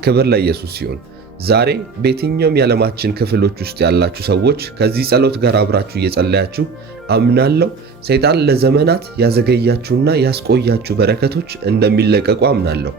ክብር ለኢየሱስ ሲሆን ዛሬ በየትኛውም የዓለማችን ክፍሎች ውስጥ ያላችሁ ሰዎች ከዚህ ጸሎት ጋር አብራችሁ እየጸለያችሁ አምናለሁ ሰይጣን ለዘመናት ያዘገያችሁና ያስቆያችሁ በረከቶች እንደሚለቀቁ አምናለሁ።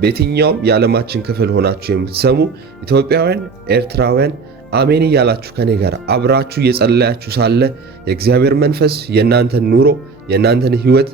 በየትኛውም የዓለማችን ክፍል ሆናችሁ የምትሰሙ ኢትዮጵያውያን፣ ኤርትራውያን አሜን እያላችሁ ከኔ ጋር አብራችሁ እየጸለያችሁ ሳለ የእግዚአብሔር መንፈስ የእናንተን ኑሮ፣ የእናንተን ሕይወት፣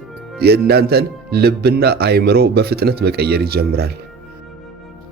የእናንተን ልብና አእምሮ በፍጥነት መቀየር ይጀምራል።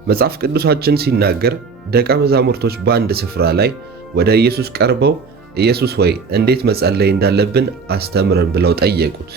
መጽሐፍ ቅዱሳችን ሲናገር ደቀ መዛሙርቶች በአንድ ስፍራ ላይ ወደ ኢየሱስ ቀርበው ኢየሱስ ሆይ እንዴት መጸለይ እንዳለብን አስተምረን ብለው ጠየቁት።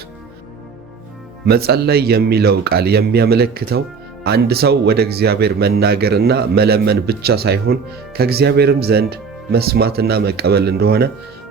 መጸለይ የሚለው ቃል የሚያመለክተው አንድ ሰው ወደ እግዚአብሔር መናገርና መለመን ብቻ ሳይሆን ከእግዚአብሔርም ዘንድ መስማትና መቀበል እንደሆነ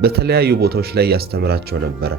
በተለያዩ ቦታዎች ላይ ያስተምራቸው ነበረ።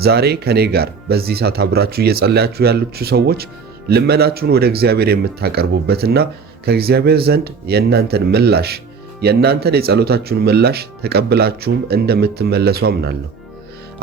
ዛሬ ከኔ ጋር በዚህ ሰዓት አብራችሁ እየጸለያችሁ ያሉት ሰዎች ልመናችሁን ወደ እግዚአብሔር የምታቀርቡበትና ከእግዚአብሔር ዘንድ የእናንተን ምላሽ የእናንተን የጸሎታችሁን ምላሽ ተቀብላችሁም እንደምትመለሱ አምናለሁ።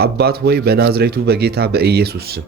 አባት ሆይ በናዝሬቱ በጌታ በኢየሱስ ስም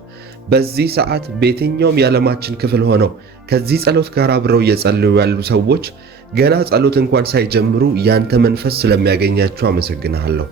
በዚህ ሰዓት በየትኛውም የዓለማችን ክፍል ሆነው ከዚህ ጸሎት ጋር አብረው እየጸለዩ ያሉ ሰዎች ገና ጸሎት እንኳን ሳይጀምሩ ያንተ መንፈስ ስለሚያገኛቸው አመሰግናለሁ።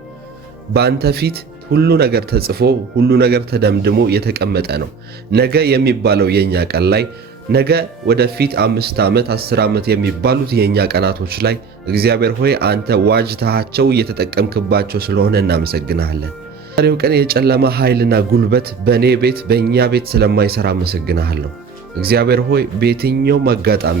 በአንተ ፊት ሁሉ ነገር ተጽፎ ሁሉ ነገር ተደምድሞ የተቀመጠ ነው። ነገ የሚባለው የኛ ቀን ላይ ነገ ወደፊት 5 ዓመት 10 ዓመት የሚባሉት የኛ ቀናቶች ላይ እግዚአብሔር ሆይ አንተ ዋጅታቸው እየተጠቀምክባቸው ስለሆነ እናመሰግናለን። ዛሬው ቀን የጨለማ ኃይልና ጉልበት በኔ ቤት በእኛ ቤት ስለማይሰራ አመሰግናለሁ። እግዚአብሔር ሆይ በየትኛውም አጋጣሚ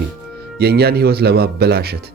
የኛን ሕይወት ለማበላሸት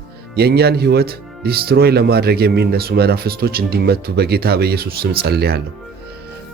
የኛን ሕይወት ዲስትሮይ ለማድረግ የሚነሱ መናፍስቶች እንዲመቱ በጌታ በኢየሱስ ስም ጸልያለሁ።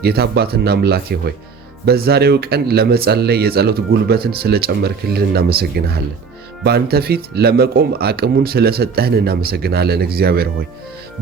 ጌታ አባትና አምላኬ ሆይ በዛሬው ቀን ለመጸለይ የጸሎት ጉልበትን ስለጨመርክልን እናመሰግናለን። በአንተ ፊት ለመቆም አቅሙን ስለሰጠህን እናመሰግናለን። እግዚአብሔር ሆይ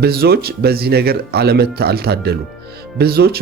ብዙዎች በዚህ ነገር አልታደሉም። ብዙዎች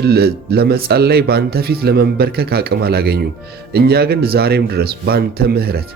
ለመጸለይ በአንተ ፊት ለመንበርከክ አቅም አላገኙም። እኛ ግን ዛሬም ድረስ በአንተ ምሕረት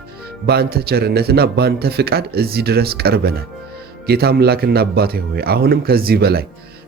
በአንተ ቸርነትና በአንተ ፍቃድ እዚህ ድረስ ቀርበናል። ጌታ አምላክና አባቴ ሆይ አሁንም ከዚህ በላይ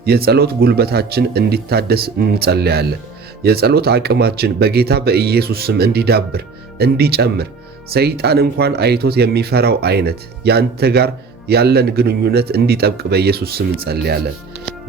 የጸሎት ጉልበታችን እንዲታደስ እንጸልያለን። የጸሎት አቅማችን በጌታ በኢየሱስ ስም እንዲዳብር እንዲጨምር ሰይጣን እንኳን አይቶት የሚፈራው አይነት ያንተ ጋር ያለን ግንኙነት እንዲጠብቅ በኢየሱስ ስም እንጸልያለን።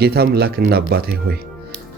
ጌታ አምላክና አባቴ ሆይ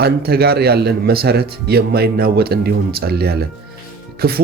አንተ ጋር ያለን መሰረት የማይናወጥ እንዲሆን እንጸልያለን። ክፉ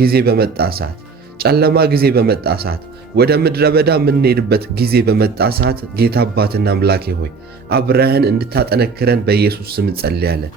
ጊዜ በመጣ ሰዓት፣ ጨለማ ጊዜ በመጣ ሰዓት፣ ወደ ምድረ በዳ የምንሄድበት ጊዜ በመጣ ሰዓት ጌታ አባትና አምላኬ ሆይ አብረህን እንድታጠነክረን በኢየሱስ ስም እንጸልያለን።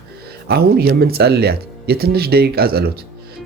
አሁን የምንጸልያት የትንሽ ደቂቃ ጸሎት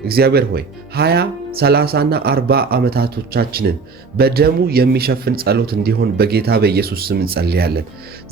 እግዚአብሔር ሆይ 20 30ና 40 ዓመታቶቻችንን በደሙ የሚሸፍን ጸሎት እንዲሆን በጌታ በኢየሱስ ስም እንጸልያለን።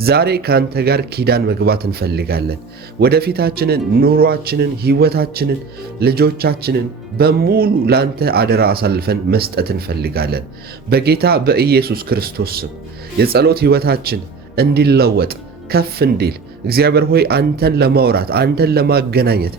ዛሬ ካንተ ጋር ኪዳን መግባት እንፈልጋለን። ወደፊታችንን፣ ኑሯችንን፣ ሕይወታችንን፣ ልጆቻችንን በሙሉ ላንተ አደራ አሳልፈን መስጠት እንፈልጋለን። በጌታ በኢየሱስ ክርስቶስ ስም የጸሎት ሕይወታችን እንዲለወጥ ከፍ እንዲል እግዚአብሔር ሆይ አንተን ለማውራት አንተን ለማገናኘት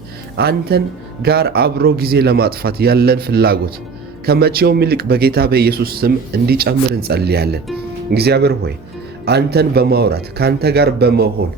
አንተን ጋር አብሮ ጊዜ ለማጥፋት ያለን ፍላጎት ከመቼውም ይልቅ በጌታ በኢየሱስ ስም እንዲጨምር እንጸልያለን። እግዚአብሔር ሆይ አንተን በማውራት ካንተ ጋር በመሆን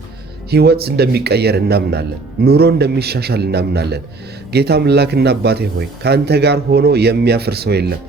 ሕይወት እንደሚቀየር እናምናለን። ኑሮ እንደሚሻሻል እናምናለን። ጌታ አምላክና አባቴ ሆይ ካንተ ጋር ሆኖ የሚያፍር ሰው የለም።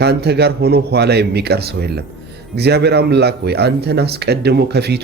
ካንተ ጋር ሆኖ ኋላ የሚቀር ሰው የለም። እግዚአብሔር አምላክ ሆይ አንተን አስቀድሞ ከፊቱ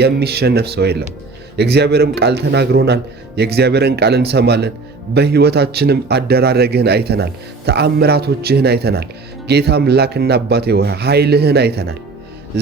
የሚሸነፍ ሰው የለም። የእግዚአብሔርም ቃል ተናግሮናል። የእግዚአብሔርን ቃል እንሰማለን። በሕይወታችንም አደራረግህን አይተናል። ተአምራቶችህን አይተናል። ጌታ አምላክና አባቴ ሆይ ኃይልህን አይተናል።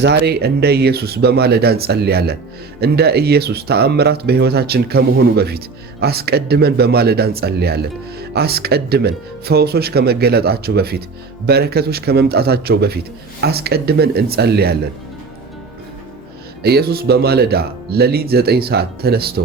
ዛሬ እንደ ኢየሱስ በማለዳ እንጸልያለን። እንደ ኢየሱስ ተአምራት በሕይወታችን ከመሆኑ በፊት አስቀድመን በማለዳ እንጸልያለን። አስቀድመን ፈውሶች ከመገለጣቸው በፊት በረከቶች ከመምጣታቸው በፊት አስቀድመን እንጸልያለን። ኢየሱስ በማለዳ ሌሊት 9 ሰዓት ተነስቶ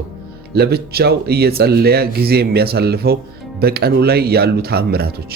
ለብቻው እየጸለየ ጊዜ የሚያሳልፈው በቀኑ ላይ ያሉ ተአምራቶች፣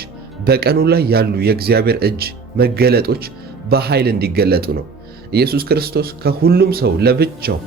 በቀኑ ላይ ያሉ የእግዚአብሔር እጅ መገለጦች በኃይል እንዲገለጡ ነው። ኢየሱስ ክርስቶስ ከሁሉም ሰው ለብቻው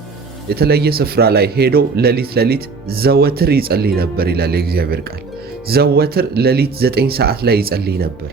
የተለየ ስፍራ ላይ ሄዶ ሌሊት ዘወትር ይጸልይ ነበር ይላል የእግዚአብሔር ቃል። ዘወትር ሌሊት 9 ሰዓት ላይ ይጸልይ ነበር።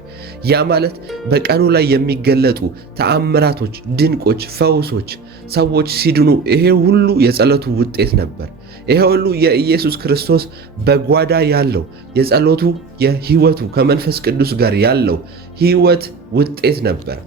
ያ ማለት በቀኑ ላይ የሚገለጡ ተአምራቶች፣ ድንቆች፣ ፈውሶች፣ ሰዎች ሲድኑ ይሄ ሁሉ የጸሎቱ ውጤት ነበር። ይሄ ሁሉ የኢየሱስ ክርስቶስ በጓዳ ያለው የጸሎቱ የሕይወቱ ከመንፈስ ቅዱስ ጋር ያለው ሕይወት ውጤት ነበር።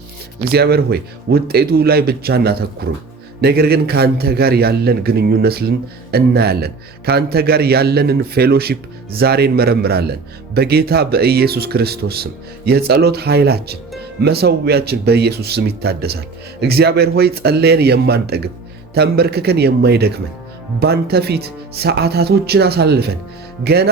እግዚአብሔር ሆይ ውጤቱ ላይ ብቻ እናተኩርም፣ ነገር ግን ካንተ ጋር ያለን ግንኙነትን እናያለን። ካንተ ጋር ያለንን ፌሎሺፕ ዛሬ እንመረምራለን። በጌታ በኢየሱስ ክርስቶስ ስም የጸሎት ኃይላችን መሰዊያችን በኢየሱስ ስም ይታደሳል። እግዚአብሔር ሆይ ጸለየን የማንጠግብ ተንበርክከን የማይደክመን ባንተ ፊት ሰዓታቶችን አሳልፈን ገና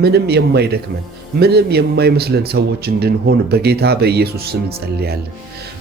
ምንም የማይደክመን ምንም የማይመስለን ሰዎች እንድንሆን በጌታ በኢየሱስ ስም እንጸልያለን።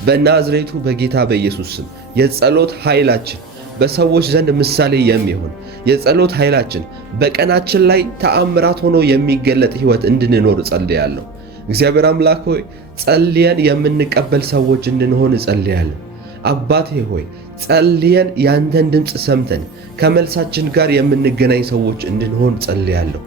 በናዝሬቱ በጌታ በኢየሱስ ስም የጸሎት ኃይላችን በሰዎች ዘንድ ምሳሌ የሚሆን የጸሎት ኃይላችን በቀናችን ላይ ተአምራት ሆኖ የሚገለጥ ሕይወት እንድንኖር ጸልያለሁ። እግዚአብሔር አምላክ ሆይ ጸልየን የምንቀበል ሰዎች እንድንሆን ጸልያለሁ። አባቴ ሆይ ጸልየን ያንተን ድምፅ ሰምተን ከመልሳችን ጋር የምንገናኝ ሰዎች እንድንሆን ጸልያለሁ።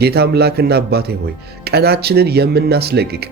ጌታ አምላክና አባቴ ሆይ ቀናችንን የምናስለቅቅ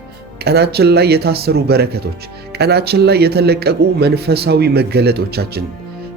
ቀናችን ላይ የታሰሩ በረከቶች፣ ቀናችን ላይ የተለቀቁ መንፈሳዊ መገለጦቻችን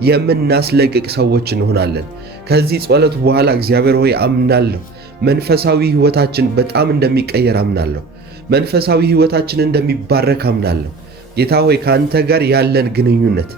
የምናስለቅቅ ሰዎች እንሆናለን። ከዚህ ጸሎት በኋላ እግዚአብሔር ሆይ አምናለሁ፣ መንፈሳዊ ሕይወታችን በጣም እንደሚቀየር አምናለሁ፣ መንፈሳዊ ሕይወታችን እንደሚባረክ አምናለሁ። ጌታ ሆይ ከአንተ ጋር ያለን ግንኙነት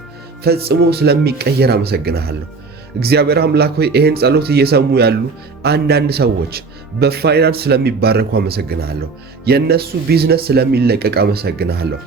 ፈጽሞ ስለሚቀየር አመሰግንሃለሁ። እግዚአብሔር አምላክ ሆይ ይህን ጸሎት እየሰሙ ያሉ አንዳንድ ሰዎች በፋይናንስ ስለሚባረኩ አመሰግንሃለሁ። የእነሱ ቢዝነስ ስለሚለቀቅ አመሰግንሃለሁ።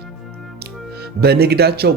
በንግዳቸው፣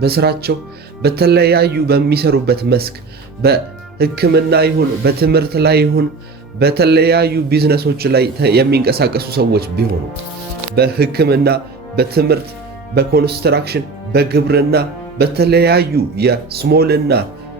በስራቸው፣ በተለያዩ በሚሰሩበት መስክ በሕክምና ይሁን በትምህርት ላይ ይሁን በተለያዩ ቢዝነሶች ላይ የሚንቀሳቀሱ ሰዎች ቢሆኑ በሕክምና፣ በትምህርት፣ በኮንስትራክሽን፣ በግብርና፣ በተለያዩ የስሞልና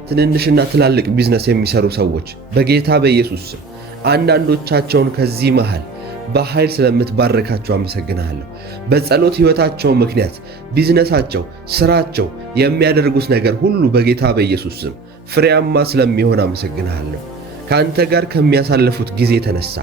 ትንንሽና ትላልቅ ቢዝነስ የሚሰሩ ሰዎች በጌታ በኢየሱስ ስም አንዳንዶቻቸውን ከዚህ መሃል በኃይል ስለምትባረካቸው አመሰግናለሁ። በጸሎት ሕይወታቸው ምክንያት ቢዝነሳቸው፣ ስራቸው፣ የሚያደርጉት ነገር ሁሉ በጌታ በኢየሱስ ስም ፍሬያማ ስለሚሆን አመሰግናለሁ። ከአንተ ጋር ከሚያሳልፉት ጊዜ የተነሳ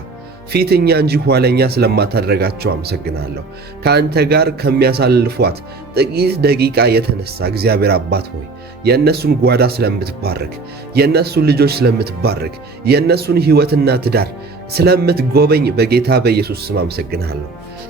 ፊተኛ እንጂ ኋለኛ ስለማታደርጋቸው አመሰግናለሁ። ከአንተ ጋር ከሚያሳልፏት ጥቂት ደቂቃ የተነሳ እግዚአብሔር አባት ሆይ የእነሱን ጓዳ ስለምትባርክ፣ የእነሱን ልጆች ስለምትባርክ፣ የእነሱን ሕይወትና ትዳር ስለምትጎበኝ በጌታ በኢየሱስ ስም አመሰግናለሁ።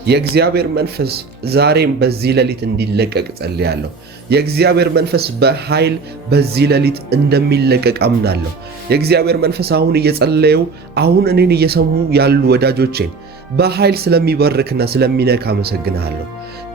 የእግዚአብሔር መንፈስ ዛሬም በዚህ ሌሊት እንዲለቀቅ ጸልያለሁ። የእግዚአብሔር መንፈስ በኃይል በዚህ ሌሊት እንደሚለቀቅ አምናለሁ። የእግዚአብሔር መንፈስ አሁን እየጸለዩ አሁን እኔን እየሰሙ ያሉ ወዳጆቼን በኃይል ስለሚባርክና ስለሚነካ አመሰግናለሁ።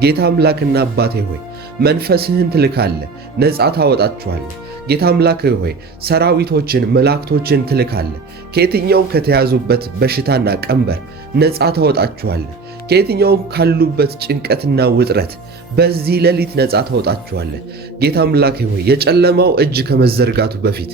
ጌታ አምላክና አባቴ ሆይ መንፈስህን ትልካለህ፣ ነፃ ታወጣችኋለህ። ጌታ አምላክ ሆይ ሰራዊቶችን መላእክቶችን ትልካለህ። ከየትኛውም ከተያዙበት በሽታና ቀንበር ነፃ ታወጣችኋለህ። ከየትኛውም ካሉበት ጭንቀትና ውጥረት በዚህ ሌሊት ነፃ ታወጣችኋለህ። ጌታ አምላክ ሆይ የጨለማው እጅ ከመዘርጋቱ በፊት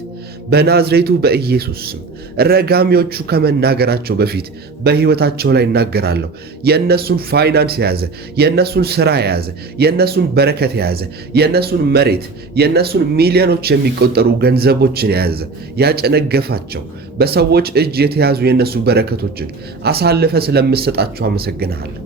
በናዝሬቱ በኢየሱስ ስም ረጋሚዎቹ ከመናገራቸው በፊት በሕይወታቸው ላይ እናገራለሁ። የእነሱን ፋይናንስ የያዘ፣ የእነሱን ሥራ የያዘ፣ የእነሱን በረከት የያዘ፣ የእነሱን መሬት፣ የእነሱን ሚሊዮኖች የሚቆጠሩ ገንዘቦችን የያዘ ያጨነገፋቸው በሰዎች እጅ የተያዙ የእነሱ በረከቶችን አሳልፈ ስለምሰጣቸው አመሰግንሃለሁ።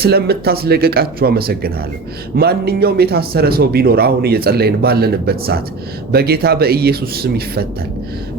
ስለምታስለቅቃቸው አመሰግንሃለሁ። ማንኛውም የታሰረ ሰው ቢኖር አሁን እየጸለይን ባለንበት ሰዓት በጌታ በኢየሱስ ስም ይፈታል።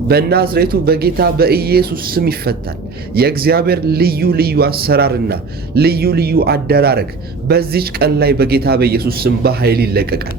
በናዝሬቱ በጌታ በኢየሱስ ስም ይፈታል። የእግዚአብሔር ልዩ ልዩ አሰራርና ልዩ ልዩ አደራረግ በዚች ቀን ላይ በጌታ በኢየሱስ ስም በኃይል ይለቀቃል።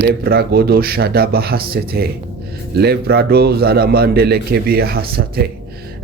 ሌብራጎዶ ሻዳ ባሐሴቴ ሌብራዶ ዛናማንዴሌ ኬቢየ ሐሳቴ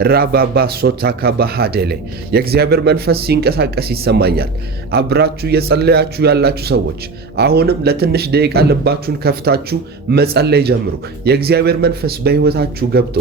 ራባባ ሶታካ ባሃዴሌ የእግዚአብሔር መንፈስ ሲንቀሳቀስ ይሰማኛል። አብራችሁ የጸለያችሁ ያላችሁ ሰዎች አሁንም ለትንሽ ደቂቃ ልባችሁን ከፍታችሁ መጸለይ ጀምሩ። የእግዚአብሔር መንፈስ በሕይወታችሁ ገብቶ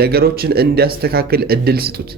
ነገሮችን እንዲያስተካክል እድል ስጡት።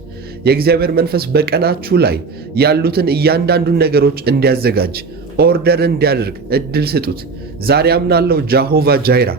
የእግዚአብሔር መንፈስ በቀናችሁ ላይ ያሉትን እያንዳንዱን ነገሮች እንዲያዘጋጅ ኦርደር እንዲያደርግ እድል ስጡት። ዛሬ አምናለሁ ጃሆቫ ጃይራ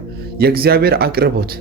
የእግዚአብሔር አቅርቦት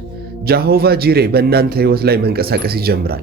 ጃሆቫ ጂሬ በእናንተ ሕይወት ላይ መንቀሳቀስ ይጀምራል።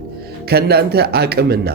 ከእናንተ አቅምና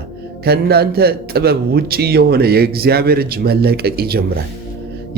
ከእናንተ ጥበብ ውጪ የሆነ የእግዚአብሔር እጅ መለቀቅ ይጀምራል።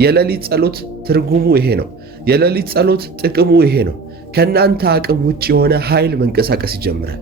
የሌሊት ጸሎት ትርጉሙ ይሄ ነው። የሌሊት ጸሎት ጥቅሙ ይሄ ነው። ከእናንተ አቅም ውጪ የሆነ ኃይል መንቀሳቀስ ይጀምራል።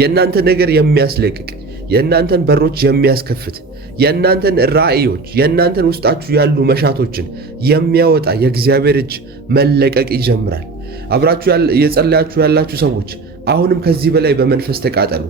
የእናንተ ነገር የሚያስለቅቅ፣ የእናንተን በሮች የሚያስከፍት፣ የእናንተን ራእዮች፣ የእናንተን ውስጣችሁ ያሉ መሻቶችን የሚያወጣ የእግዚአብሔር እጅ መለቀቅ ይጀምራል። አብራችሁ የጸለያችሁ ያላችሁ ሰዎች አሁንም ከዚህ በላይ በመንፈስ ተቃጠሉ።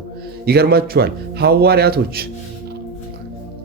ይገርማችኋል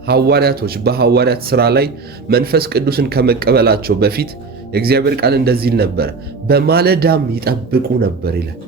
ሐዋርያቶች በሐዋርያት ሥራ ላይ መንፈስ ቅዱስን ከመቀበላቸው በፊት የእግዚአብሔር ቃል እንደዚህ ነበር፣ በማለዳም ይጠብቁ ነበር ይላል።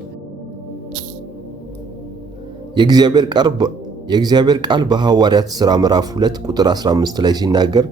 የእግዚአብሔር ቃል በሐዋርያት ሥራ ምዕራፍ 2 ቁጥር 15 ላይ ሲናገር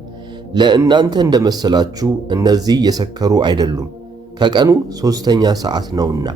ለእናንተ እንደመሰላችሁ እነዚህ የሰከሩ አይደሉም፣ ከቀኑ 3ኛ ሰዓት ነውና፣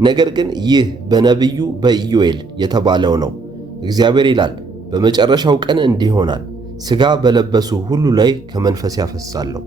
ነገር ግን ይህ በነቢዩ በኢዮኤል የተባለው ነው። እግዚአብሔር ይላል በመጨረሻው ቀን እንዲህ ይሆናል፣ ሥጋ በለበሱ ሁሉ ላይ ከመንፈስ ያፈሳለሁ።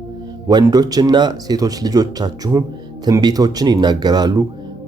ወንዶችና ሴቶች ልጆቻችሁም ትንቢቶችን ይናገራሉ፣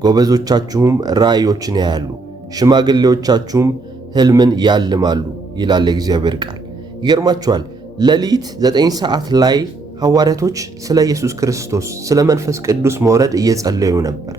ጎበዞቻችሁም ራእዮችን ያያሉ፣ ሽማግሌዎቻችሁም ሕልምን ያልማሉ ይላል የእግዚአብሔር ቃል። ይገርማችኋል ሌሊት 9 ሰዓት ላይ ሐዋርያቶች ስለ ኢየሱስ ክርስቶስ ስለ መንፈስ ቅዱስ መውረድ እየጸለዩ ነበር።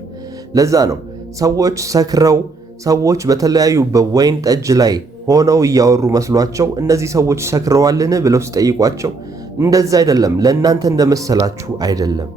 ለዛ ነው ሰዎች ሰክረው፣ ሰዎች በተለያዩ በወይን ጠጅ ላይ ሆነው እያወሩ መስሏቸው እነዚህ ሰዎች ሰክረዋልን ብለው ሲጠይቋቸው እንደዛ አይደለም፣ ለእናንተ እንደመሰላችሁ አይደለም፣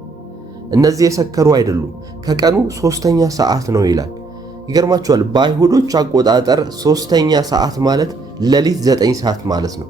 እነዚህ የሰከሩ አይደሉም፣ ከቀኑ 3ኛ ሰዓት ነው ይላል። ይገርማችኋል። በአይሁዶች አቆጣጠር 3ኛ ሰዓት ማለት ሌሊት 9 ሰዓት ማለት ነው።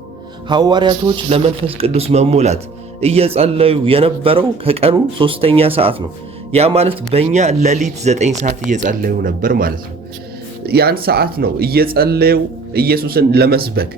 ሐዋርያቶች ለመንፈስ ቅዱስ መሞላት እየጸለዩ የነበረው ከቀኑ 3ኛ ሰዓት ነው። ያ ማለት በእኛ ሌሊት 9 ሰዓት እየጸለዩ ነበር ማለት ነው። ያን ሰዓት ነው እየጸለዩ ኢየሱስን ለመስበክ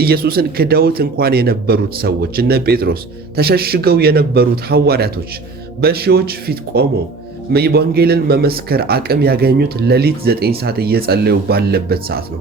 ኢየሱስን ክደውት እንኳን የነበሩት ሰዎች እነ ጴጥሮስ ተሸሽገው የነበሩት ሐዋርያቶች በሺዎች ፊት ቆመው ወንጌልን መመስከር አቅም ያገኙት ሌሊት 9 ሰዓት እየጸለዩ ባለበት ሰዓት ነው።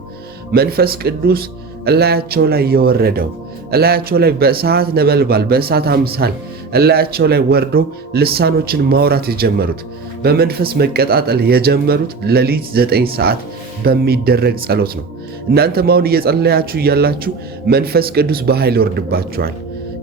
መንፈስ ቅዱስ እላያቸው ላይ የወረደው እላያቸው ላይ በእሳት ነበልባል በእሳት አምሳል እላያቸው ላይ ወርዶ ልሳኖችን ማውራት የጀመሩት በመንፈስ መቀጣጠል የጀመሩት ሌሊት 9 ሰዓት በሚደረግ ጸሎት ነው። እናንተም አሁን እየጸለያችሁ እያላችሁ መንፈስ ቅዱስ በኃይል ይወርድባችኋል።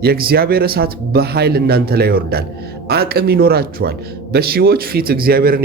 የእግዚአብሔር እሳት በኃይል እናንተ ላይ ይወርዳል። አቅም ይኖራችኋል። በሺዎች ፊት እግዚአብሔርን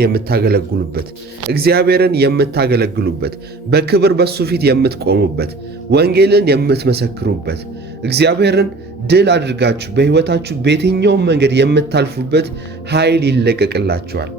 የምታገለግሉበት በክብር በሱ ፊት የምትቆሙበት ወንጌልን የምትመሰክሩበት እግዚአብሔርን ድል አድርጋችሁ በሕይወታችሁ በየትኛውም መንገድ የምታልፉበት ኃይል ይለቀቅላችኋል።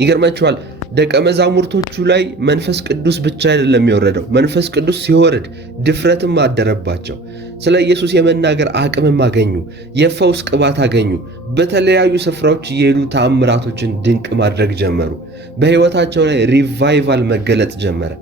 ይገርማችኋል። ደቀ መዛሙርቶቹ ላይ መንፈስ ቅዱስ ብቻ አይደለም የወረደው። መንፈስ ቅዱስ ሲወርድ ድፍረትም አደረባቸው። ስለ ኢየሱስ የመናገር አቅምም አገኙ። የፈውስ ቅባት አገኙ። በተለያዩ ስፍራዎች እየሄዱ ተአምራቶችን ድንቅ ማድረግ ጀመሩ። በሕይወታቸው ላይ ሪቫይቫል መገለጥ ጀመረ።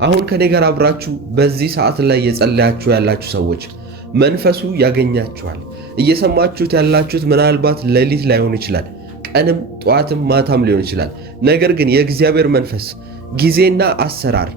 አሁን ከኔ ጋር አብራችሁ በዚህ ሰዓት ላይ የጸለያችሁ ያላችሁ ሰዎች መንፈሱ ያገኛችኋል። እየሰማችሁት ያላችሁት ምናልባት ሌሊት ላይሆን ይችላል፣ ቀንም ጠዋትም ማታም ሊሆን ይችላል። ነገር ግን የእግዚአብሔር መንፈስ ጊዜና አሰራር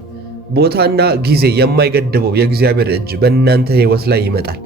ቦታና ጊዜ የማይገድበው የእግዚአብሔር እጅ በእናንተ ሕይወት ላይ ይመጣል።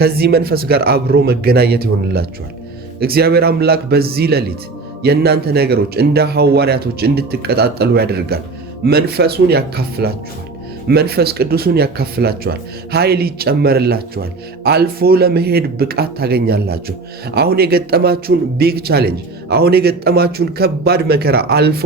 ከዚህ መንፈስ ጋር አብሮ መገናኘት ይሆንላችኋል። እግዚአብሔር አምላክ በዚህ ሌሊት የእናንተ ነገሮች እንደ ሐዋርያቶች እንድትቀጣጠሉ ያደርጋል። መንፈሱን ያካፍላችኋል። መንፈስ ቅዱሱን ያካፍላችኋል። ኃይል ይጨመርላችኋል። አልፎ ለመሄድ ብቃት ታገኛላችሁ። አሁን የገጠማችሁን ቢግ ቻሌንጅ፣ አሁን የገጠማችሁን ከባድ መከራ አልፎ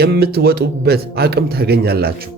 የምትወጡበት አቅም ታገኛላችሁ።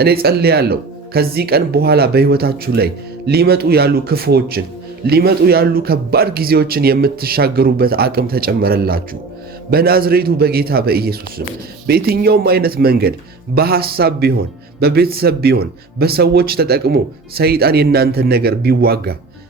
እኔ ጸልያለሁ ከዚህ ቀን በኋላ በሕይወታችሁ ላይ ሊመጡ ያሉ ክፉዎችን ሊመጡ ያሉ ከባድ ጊዜዎችን የምትሻገሩበት አቅም ተጨመረላችሁ። በናዝሬቱ በጌታ በኢየሱስ ስም በየትኛውም አይነት መንገድ በሐሳብ ቢሆን በቤተሰብ ቢሆን በሰዎች ተጠቅሞ ሰይጣን የእናንተን ነገር ቢዋጋ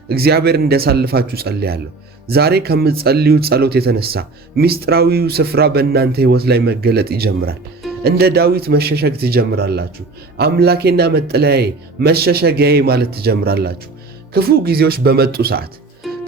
እግዚአብሔር እንዲያሳልፋችሁ ጸልያለሁ። ዛሬ ከምትጸልዩ ጸሎት የተነሳ ሚስጥራዊው ስፍራ በእናንተ ሕይወት ላይ መገለጥ ይጀምራል። እንደ ዳዊት መሸሸግ ትጀምራላችሁ። አምላኬና መጠለያዬ መሸሸጊያዬ ማለት ትጀምራላችሁ። ክፉ ጊዜዎች በመጡ ሰዓት፣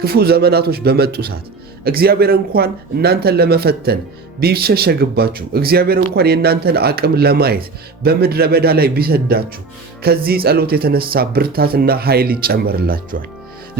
ክፉ ዘመናቶች በመጡ ሰዓት እግዚአብሔር እንኳን እናንተን ለመፈተን ቢሸሸግባችሁ፣ እግዚአብሔር እንኳን የእናንተን አቅም ለማየት በምድረ በዳ ላይ ቢሰዳችሁ፣ ከዚህ ጸሎት የተነሳ ብርታትና ኃይል ይጨመርላችኋል።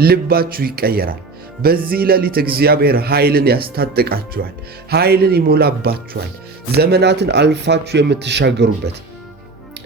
ልባችሁ ይቀየራል። በዚህ ሌሊት እግዚአብሔር ኃይልን ያስታጥቃችኋል። ኃይልን ይሞላባችኋል። ዘመናትን አልፋችሁ የምትሻገሩበት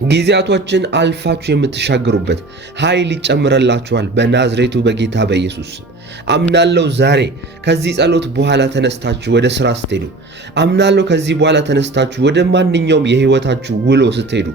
ጊዜያቶችን አልፋችሁ የምትሻገሩበት ኃይል ይጨምረላችኋል በናዝሬቱ በጌታ በኢየሱስ ስም። አምናለሁ ዛሬ ከዚህ ጸሎት በኋላ ተነስታችሁ ወደ ሥራ ስትሄዱ፣ አምናለሁ ከዚህ በኋላ ተነስታችሁ ወደ ማንኛውም የሕይወታችሁ ውሎ ስትሄዱ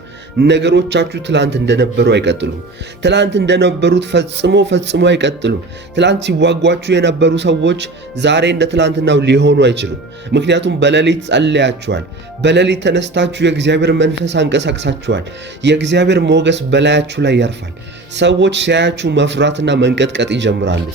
ነገሮቻችሁ ትላንት እንደነበሩ አይቀጥሉም። ትላንት እንደነበሩት ፈጽሞ አይቀጥሉም። ትላንት ሲዋጓችሁ የነበሩ ሰዎች ዛሬ እንደ ትላንትናው ሊሆኑ አይችሉም። ምክንያቱም በሌሊት ጸልያችኋል። በሌሊት ተነስታችሁ የእግዚአብሔር መንፈስ አንቀሳቅሳችኋል። የእግዚአብሔር ሞገስ በላያችሁ ላይ ያርፋል። ሰዎች ሲያያችሁ መፍራትና መንቀጥቀጥ ይጀምራሉ።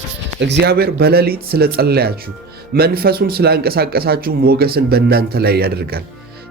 እግዚአብሔር በሌሊት ስለጸለያችሁ መንፈሱን ስላንቀሳቀሳችሁ ሞገስን በእናንተ ላይ ያደርጋል።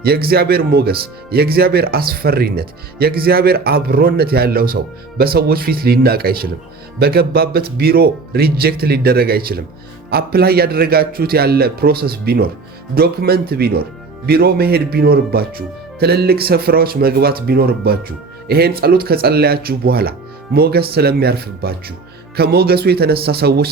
የእግዚአብሔር ሞገስ፣ የእግዚአብሔር አስፈሪነት፣ የእግዚአብሔር አብሮነት ያለው ሰው በሰዎች ፊት ሊናቅ አይችልም። በገባበት ቢሮ ሪጀክት ሊደረግ አይችልም። አፕላይ ያደረጋችሁት ያለ ፕሮሰስ ቢኖር፣ ዶክመንት ቢኖር፣ ቢሮ መሄድ ቢኖርባችሁ፣ ትልልቅ ስፍራዎች መግባት ቢኖርባችሁ ይሄን ጸሎት ከጸለያችሁ በኋላ ሞገስ ስለሚያርፍባችሁ ከሞገሱ የተነሳ ሰዎች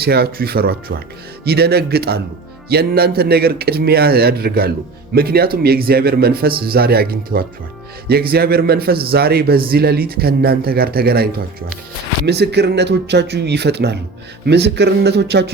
ሲያያችሁ ይፈሯችኋል፣ ይደነግጣሉ፣ የእናንተን ነገር ቅድሚያ ያደርጋሉ። ምክንያቱም የእግዚአብሔር መንፈስ ዛሬ አግኝቷችኋል። የእግዚአብሔር መንፈስ ዛሬ በዚህ ሌሊት ከእናንተ ጋር ተገናኝቷችኋል። ምስክርነቶቻችሁ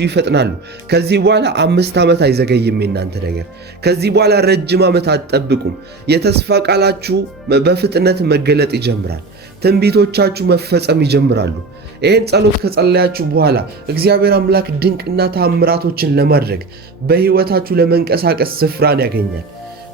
ይፈጥናሉ። ከዚህ በኋላ 5 ዓመት አይዘገይም የእናንተ ነገር። ከዚህ በኋላ ረጅም ዓመት አትጠብቁም። የተስፋ ቃላችሁ በፍጥነት መገለጥ ይጀምራል። ትንቢቶቻችሁ መፈጸም ይጀምራሉ። ይህን ጸሎት ከጸለያችሁ በኋላ እግዚአብሔር አምላክ ድንቅና ተአምራቶችን ለማድረግ በሕይወታችሁ ለመንቀሳቀስ ስፍራን ያገኛል።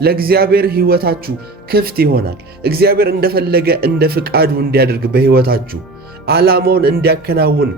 ለእግዚአብሔር ሕይወታችሁ ክፍት ይሆናል። እግዚአብሔር እንደፈለገ እንደ ፍቃዱ እንዲያደርግ በሕይወታችሁ ዓላማውን እንዲያከናውን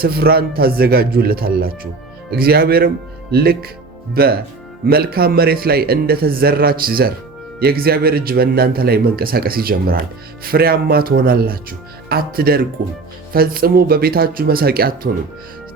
ስፍራን ታዘጋጁለታላችሁ። እግዚአብሔርም ልክ በመልካም መሬት ላይ እንደተዘራች ዘር የእግዚአብሔር እጅ በእናንተ ላይ መንቀሳቀስ ይጀምራል። ፍሬያማ ትሆናላችሁ፣ አትደርቁም። ፈጽሞ በቤታችሁ መሳቂያ አትሆኑም፣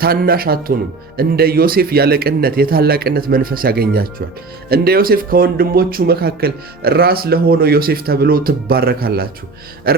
ታናሽ አትሆኑም። እንደ ዮሴፍ ያለቅነት የታላቅነት መንፈስ ያገኛችኋል። እንደ ዮሴፍ ከወንድሞቹ መካከል ራስ ለሆነው ዮሴፍ ተብሎ ትባረካላችሁ።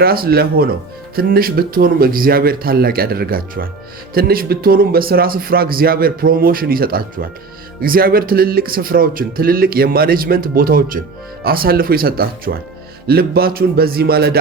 ራስ ለሆነው ትንሽ ብትሆኑም እግዚአብሔር ታላቅ ያደርጋችኋል። ትንሽ ብትሆኑም በሥራ ስፍራ እግዚአብሔር ፕሮሞሽን ይሰጣችኋል። እግዚአብሔር ትልልቅ ስፍራዎችን፣ ትልልቅ የማኔጅመንት ቦታዎችን አሳልፎ ይሰጣችኋል። ልባችሁን በዚህ ማለዳ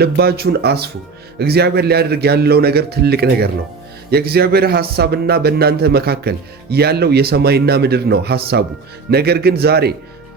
ልባችሁን አስፉ። እግዚአብሔር ሊያደርግ ያለው ነገር ትልቅ ነገር ነው። የእግዚአብሔር ሐሳብና በእናንተ መካከል ያለው የሰማይና ምድር ነው ሐሳቡ። ነገር ግን ዛሬ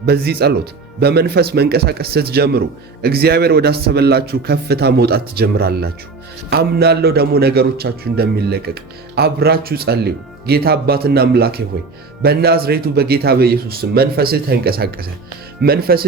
በዚህ ጸሎት በመንፈስ መንቀሳቀስ ስትጀምሩ እግዚአብሔር ወዳሰበላችሁ ከፍታ መውጣት ትጀምራላችሁ። አምናለሁ ደግሞ ነገሮቻችሁ እንደሚለቀቅ። አብራችሁ ጸልዩ። ጌታ አባትና አምላኬ ሆይ በናዝሬቱ በጌታ በኢየሱስ ስም መንፈስህ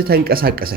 ተንቀሳቀሰ።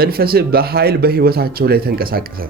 መንፈስህ በኃይል በሕይወታቸው ላይ ተንቀሳቀሰ።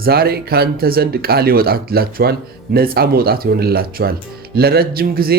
ዛሬ ከአንተ ዘንድ ቃል ይወጣላችኋል፣ ነፃ መውጣት ይሆንላችኋል። ለረጅም ጊዜ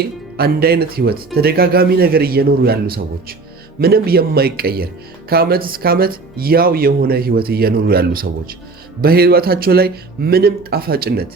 አንድ አይነት ሕይወት ተደጋጋሚ ነገር እየኖሩ ያሉ ሰዎች፣ ምንም የማይቀየር ከዓመት እስከ ዓመት ያው የሆነ ሕይወት እየኖሩ ያሉ ሰዎች፣ በሕይወታቸው ላይ ምንም ጣፋጭነት፣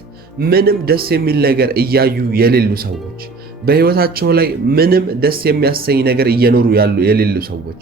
ምንም ደስ የሚል ነገር እያዩ የሌሉ ሰዎች፣ በሕይወታቸው ላይ ምንም ደስ የሚያሰኝ ነገር እየኖሩ የሌሉ ሰዎች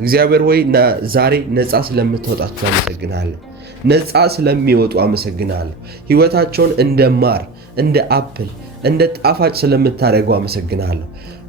እግዚአብሔር ሆይ ዛሬ ነፃ ስለምታወጣቸው አመሰግናለሁ። ነፃ ስለሚወጡ አመሰግናለሁ። ሕይወታቸውን እንደ ማር፣ እንደ አፕል፣ እንደ ጣፋጭ ስለምታደርገው አመሰግናለሁ።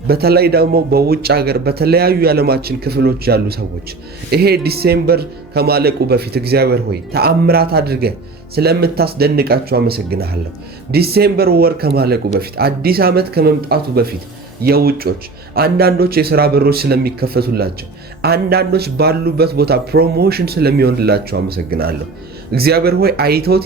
በተለይ ደግሞ በውጭ ሀገር በተለያዩ የዓለማችን ክፍሎች ያሉ ሰዎች ይሄ ዲሴምበር ከማለቁ በፊት እግዚአብሔር ሆይ ተአምራት አድርገህ ስለምታስደንቃቸው አመሰግናለሁ። ዲሴምበር ወር ከማለቁ በፊት አዲስ ዓመት ከመምጣቱ በፊት የውጮች አንዳንዶች የሥራ በሮች ስለሚከፈቱላቸው፣ አንዳንዶች ባሉበት ቦታ ፕሮሞሽን ስለሚሆንላቸው አመሰግናለሁ። እግዚአብሔር ሆይ አይተውት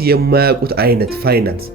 የማያውቁት አይነት ፋይናንስ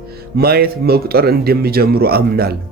ማየት መቁጠር እንደሚጀምሩ አምናለሁ።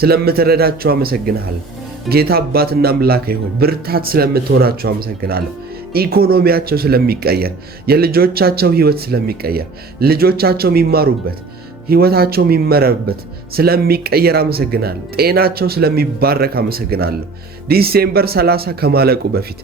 ስለምትረዳቸው አመሰግናለሁ። ጌታ አባትና አምላኬ ሆይ ብርታት ስለምትሆናቸው አመሰግናለሁ። ኢኮኖሚያቸው ስለሚቀየር፣ የልጆቻቸው ሕይወት ስለሚቀየር፣ ልጆቻቸው የሚማሩበት ሕይወታቸው የሚመረበት ስለሚቀየር አመሰግናለሁ። ጤናቸው ስለሚባረክ አመሰግናለሁ። ዲሴምበር 30 ከማለቁ በፊት፣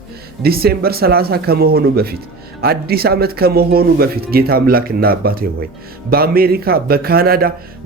ዲሴምበር 30 ከመሆኑ በፊት፣ አዲስ ዓመት ከመሆኑ በፊት ጌታ አምላክና አባቴ ሆይ በአሜሪካ፣ በካናዳ፣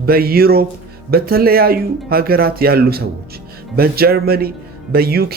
በዩሮፕ፣ በተለያዩ ሀገራት ያሉ ሰዎች፣ በጀርመኒ፣ በዩኬ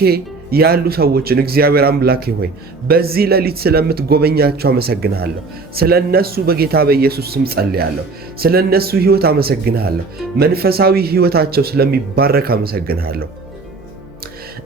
ያሉ ሰዎችን እግዚአብሔር አምላኬ ሆይ በዚህ ሌሊት ስለምትጎበኛቸው አመሰግናለሁ። ስለነሱ በጌታ በኢየሱስ ስም ጸልያለሁ። ስለነሱ ሕይወት አመሰግናለሁ። መንፈሳዊ ሕይወታቸው ስለሚባረክ አመሰግናለሁ።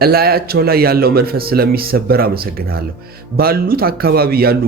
እላያቸው ላይ ያለው መንፈስ ስለሚሰበር አመሰግናለሁ። ባሉት አካባቢ ያሉ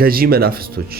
ገዢ መናፍስቶች፣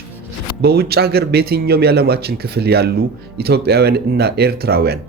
በውጭ ሀገር በየትኛውም የዓለማችን ክፍል ያሉ ኢትዮጵያውያን እና ኤርትራውያን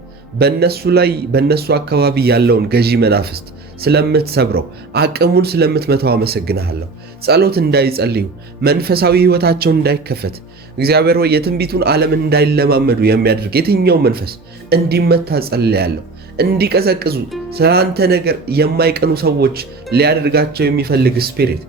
በእነሱ አካባቢ ያለውን ገዢ መናፍስት ስለምትሰብረው አቅሙን ስለምትመታው አመሰግናለሁ። ጸሎት እንዳይጸልዩ መንፈሳዊ ሕይወታቸው እንዳይከፈት እግዚአብሔር ሆይ የትንቢቱን ዓለም እንዳይለማመዱ የሚያደርግ የትኛው መንፈስ እንዲመታ ጸልያለሁ። እንዲቀዘቅዙ ስላንተ ነገር የማይቀኑ ሰዎች ሊያደርጋቸው የሚፈልግ ስፒሪት፣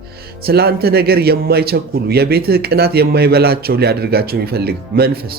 ስላንተ ነገር የማይቸኩሉ የቤትህ ቅናት የማይበላቸው ሊያደርጋቸው የሚፈልግ መንፈስ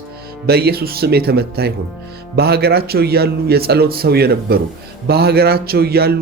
በኢየሱስ ስም የተመታ ይሁን። በሀገራቸው እያሉ የጸሎት ሰው የነበሩ በሀገራቸው እያሉ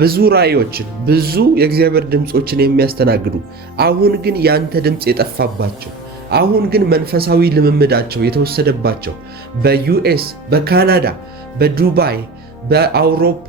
ብዙ ራእዮችን ብዙ የእግዚአብሔር ድምፆችን የሚያስተናግዱ አሁን ግን ያንተ ድምፅ የጠፋባቸው አሁን ግን መንፈሳዊ ልምምዳቸው የተወሰደባቸው በዩኤስ፣ በካናዳ፣ በዱባይ፣ በአውሮፓ፣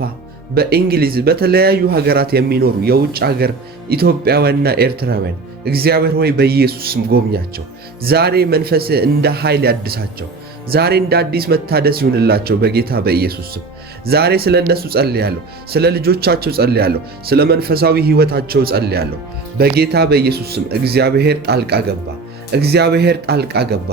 በእንግሊዝ በተለያዩ ሀገራት የሚኖሩ የውጭ ሀገር ኢትዮጵያውያንና ኤርትራውያን እግዚአብሔር ሆይ በኢየሱስ ስም ጎብኛቸው። ዛሬ መንፈስህ እንደ ኃይል ያድሳቸው። ዛሬ እንደ አዲስ መታደስ ይሁንላቸው በጌታ በኢየሱስ ስም። ዛሬ ስለ እነሱ ጸልያለሁ፣ ስለ ልጆቻቸው ጸልያለሁ፣ ስለ መንፈሳዊ ሕይወታቸው ጸልያለሁ። በጌታ በኢየሱስ ስም እግዚአብሔር ጣልቃ ገባ። እግዚአብሔር ጣልቃ ገባ።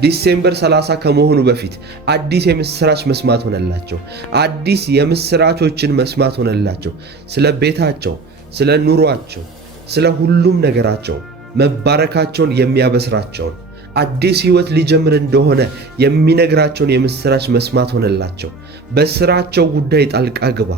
ዲሴምበር 30 ከመሆኑ በፊት አዲስ የምስራች መስማት ሆነላቸው። አዲስ የምስራቾችን መስማት ሆነላቸው። ስለ ቤታቸው፣ ስለ ኑሯቸው፣ ስለ ሁሉም ነገራቸው መባረካቸውን የሚያበስራቸውን አዲስ ሕይወት ሊጀምር እንደሆነ የሚነግራቸውን የምስራች መስማት ሆነላቸው። በስራቸው ጉዳይ ጣልቃ ግባ።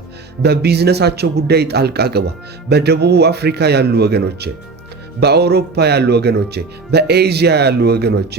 በቢዝነሳቸው ጉዳይ ጣልቃ ግባ። በደቡብ አፍሪካ ያሉ ወገኖቼ፣ በአውሮፓ ያሉ ወገኖቼ፣ በኤዥያ ያሉ ወገኖቼ፣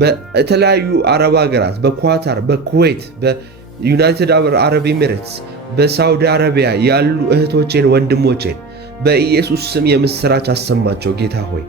በተለያዩ አረብ ሀገራት፣ በኳታር፣ በኩዌት፣ በዩናይትድ አረብ ኤሚሬትስ፣ በሳውዲ አረቢያ ያሉ እህቶቼን ወንድሞቼን በኢየሱስ ስም የምስራች አሰማቸው። ጌታ ሆይ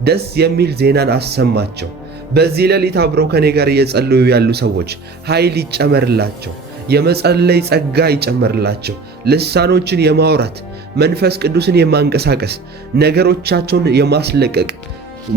ደስ የሚል ዜናን አሰማቸው። በዚህ ሌሊት አብረው ከኔ ጋር እየጸለዩ ያሉ ሰዎች ኃይል ይጨመርላቸው፣ የመጸለይ ጸጋ ይጨመርላቸው፣ ልሳኖችን የማውራት መንፈስ ቅዱስን የማንቀሳቀስ ነገሮቻቸውን የማስለቀቅ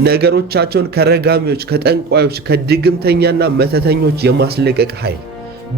ነገሮቻቸውን ከረጋሚዎች፣ ከጠንቋዮች፣ ከድግምተኛና መተተኞች የማስለቀቅ ኃይል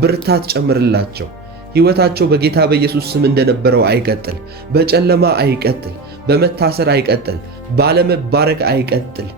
ብርታት ጨምርላቸው። ሕይወታቸው በጌታ በኢየሱስ ስም እንደነበረው አይቀጥል፣ በጨለማ አይቀጥል፣ በመታሰር አይቀጥል፣ ባለመባረክ አይቀጥል፣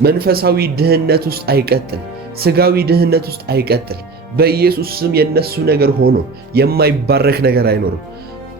መንፈሳዊ ድህነት ውስጥ አይቀጥል፣ ሥጋዊ ድህነት ውስጥ አይቀጥል። በኢየሱስ ስም የነሱ ነገር ሆኖ የማይባረክ ነገር አይኖርም።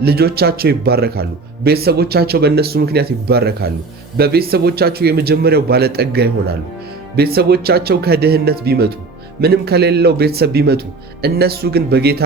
ልጆቻቸው ይባረካሉ። ቤተሰቦቻቸው በእነሱ ምክንያት ይባረካሉ። በቤተሰቦቻቸው የመጀመሪያው ባለጠጋ ይሆናሉ። ቤተሰቦቻቸው ከድህነት ቢመጡ ምንም ከሌለው ቤተሰብ ቢመጡ እነሱ ግን በጌታ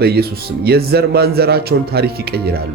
በኢየሱስ ስም የዘር ማንዘራቸውን ታሪክ ይቀይራሉ።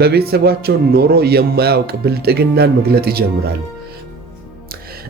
በቤተሰባቸው ኖሮ የማያውቅ ብልጥግናን መግለጥ ይጀምራሉ።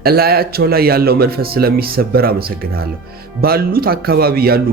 እላያቸው ላይ ያለው መንፈስ ስለሚሰበር አመሰግናለሁ። ባሉት አካባቢ ያሉ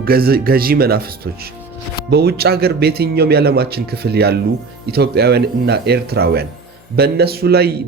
ገዢ መናፍስቶች፣ በውጭ ሀገር በየትኛውም የዓለማችን ክፍል ያሉ ኢትዮጵያውያን እና ኤርትራውያን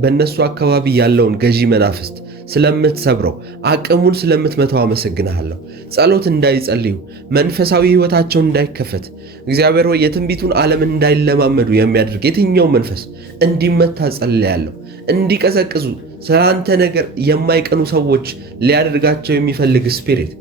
በእነሱ አካባቢ ያለውን ገዢ መናፍስት ስለምትሰብረው አቅሙን ስለምትመታው አመሰግናለሁ። ጸሎት እንዳይጸልዩ፣ መንፈሳዊ ሕይወታቸውን እንዳይከፈት፣ እግዚአብሔር ሆይ የትንቢቱን ዓለም እንዳይለማመዱ የሚያደርግ የትኛው መንፈስ እንዲመታ ጸልያለሁ። እንዲቀዘቅዙ ስላንተ ነገር የማይቀኑ ሰዎች ሊያደርጋቸው የሚፈልግ ስፒሪት፣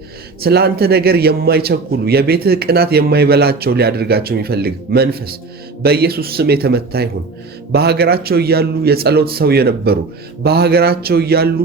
ስላንተ ነገር የማይቸኩሉ የቤትህ ቅናት የማይበላቸው ሊያደርጋቸው የሚፈልግ መንፈስ በኢየሱስ ስም የተመታ ይሁን። በሀገራቸው እያሉ የጸሎት ሰው የነበሩ በሀገራቸው እያሉ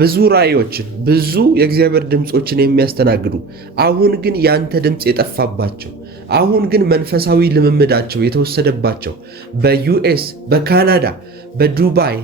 ብዙ ራእዮችን ብዙ የእግዚአብሔር ድምፆችን የሚያስተናግዱ አሁን ግን ያንተ ድምፅ የጠፋባቸው አሁን ግን መንፈሳዊ ልምምዳቸው የተወሰደባቸው በዩኤስ፣ በካናዳ፣ በዱባይ፣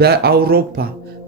በአውሮፓ፣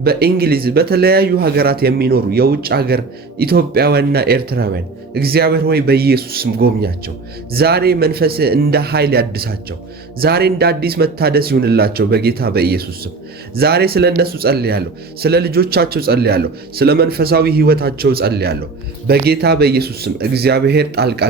በእንግሊዝ በተለያዩ ሀገራት የሚኖሩ የውጭ ሀገር ኢትዮጵያውያንና ኤርትራውያን እግዚአብሔር ሆይ በኢየሱስ ስም ጎብኛቸው። ዛሬ መንፈስ እንደ ኃይል ያድሳቸው። ዛሬ እንደ አዲስ መታደስ ይሁንላቸው በጌታ በኢየሱስ ስም። ዛሬ ስለ እነሱ ጸልያለሁ፣ ስለ ልጆቻቸው ጸልያለሁ፣ ስለ መንፈሳዊ ሕይወታቸው ጸልያለሁ በጌታ በኢየሱስ ስም። እግዚአብሔር ጣልቃ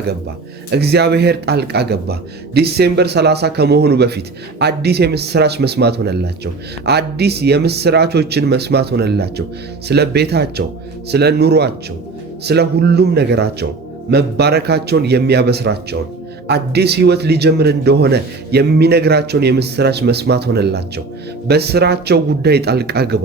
ገባ። ዲሴምበር 30 ከመሆኑ በፊት አዲስ የምስራች መስማት ሆነላቸው። አዲስ የምስራቾችን መስማት ሆነላቸው። ስለ ቤታቸው፣ ስለ ኑሯቸው፣ ስለ ሁሉም ነገራቸው መባረካቸውን የሚያበስራቸውን አዲስ ሕይወት ሊጀምር እንደሆነ የሚነግራቸውን የምስራች መስማት ሆነላቸው። በስራቸው ጉዳይ ጣልቃ ግባ።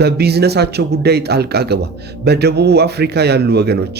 በቢዝነሳቸው ጉዳይ ጣልቃ ግባ። በደቡብ አፍሪካ ያሉ ወገኖቼ፣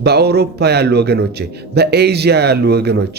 በአውሮፓ ያሉ ወገኖቼ፣ በኤዥያ ያሉ ወገኖቼ፣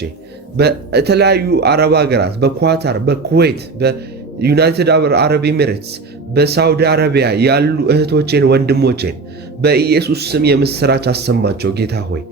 በተለያዩ አረብ ሀገራት፣ በኳታር፣ በኩዌት፣ በዩናይትድ አረብ ኤሚሬትስ፣ በሳውዲ አረቢያ ያሉ እህቶቼን ወንድሞቼን በኢየሱስ ስም የምስራች አሰማቸው። ጌታ ሆይ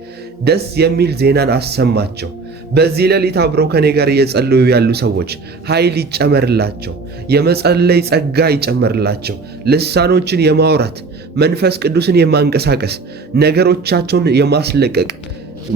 ደስ የሚል ዜናን አሰማቸው። በዚህ ሌሊት አብረው ከኔ ጋር እየጸለዩ ያሉ ሰዎች ኃይል ይጨመርላቸው፣ የመጸለይ ጸጋ ይጨመርላቸው፣ ልሳኖችን የማውራት መንፈስ ቅዱስን የማንቀሳቀስ ነገሮቻቸውን የማስለቀቅ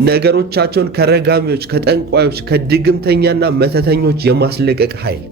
ነገሮቻቸውን ከረጋሚዎች፣ ከጠንቋዮች፣ ከድግምተኛና መተተኞች የማስለቀቅ ኃይል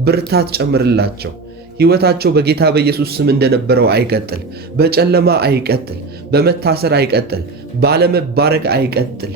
ብርታት ጨምርላቸው። ሕይወታቸው በጌታ በኢየሱስ ስም እንደነበረው አይቀጥል፣ በጨለማ አይቀጥል፣ በመታሰር አይቀጥል፣ ባለመባረክ አይቀጥል፣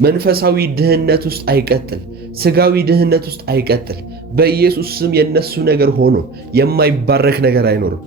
መንፈሳዊ ድህነት ውስጥ አይቀጥል፣ ሥጋዊ ድህነት ውስጥ አይቀጥል። በኢየሱስ ስም የነሱ ነገር ሆኖ የማይባረክ ነገር አይኖርም።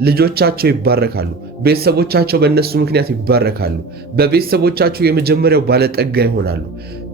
ልጆቻቸው ይባረካሉ። ቤተሰቦቻቸው በእነሱ ምክንያት ይባረካሉ። በቤተሰቦቻቸው የመጀመሪያው ባለጠጋ ይሆናሉ።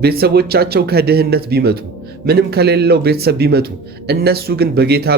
ቤተሰቦቻቸው ከድህነት ቢመጡ ምንም ከሌለው ቤተሰብ ቢመጡ እነሱ ግን በጌታ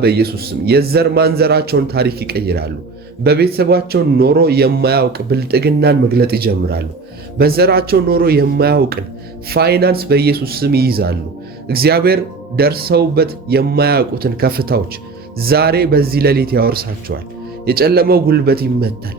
በኢየሱስ ስም የዘር ማንዘራቸውን ታሪክ ይቀይራሉ። በቤተሰባቸው ኖሮ የማያውቅ ብልጥግናን መግለጥ ይጀምራሉ። በዘራቸው ኖሮ የማያውቅን ፋይናንስ በኢየሱስ ስም ይይዛሉ። እግዚአብሔር ደርሰውበት የማያውቁትን ከፍታዎች ዛሬ በዚህ ሌሊት ያወርሳቸዋል። የጨለመው ጉልበት ይመታል።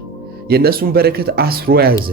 የእነሱን በረከት አስሮ የያዘ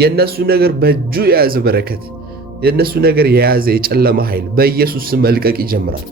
የእነሱ ነገር በእጁ የያዘ በረከት የእነሱ ነገር የያዘ የጨለማ ኃይል በኢየሱስ ስም መልቀቅ ይጀምራል።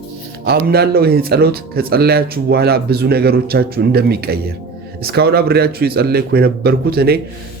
አምናለሁ ይህን ጸሎት ከጸለያችሁ በኋላ ብዙ ነገሮቻችሁ እንደሚቀየር። እስካሁን አብሬያችሁ የጸለይኩ የነበርኩት እኔ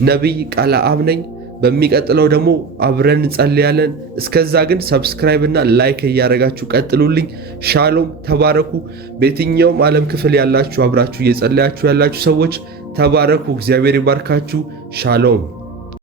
ነቢይ ቃለአብ ነኝ። በሚቀጥለው ደግሞ አብረን እንጸልያለን። እስከዛ ግን ሰብስክራይብ እና ላይክ እያደረጋችሁ ቀጥሉልኝ። ሻሎም፣ ተባረኩ። በየትኛውም ዓለም ክፍል ያላችሁ አብራችሁ እየጸለያችሁ ያላችሁ ሰዎች ተባረኩ። እግዚአብሔር ይባርካችሁ። ሻሎም።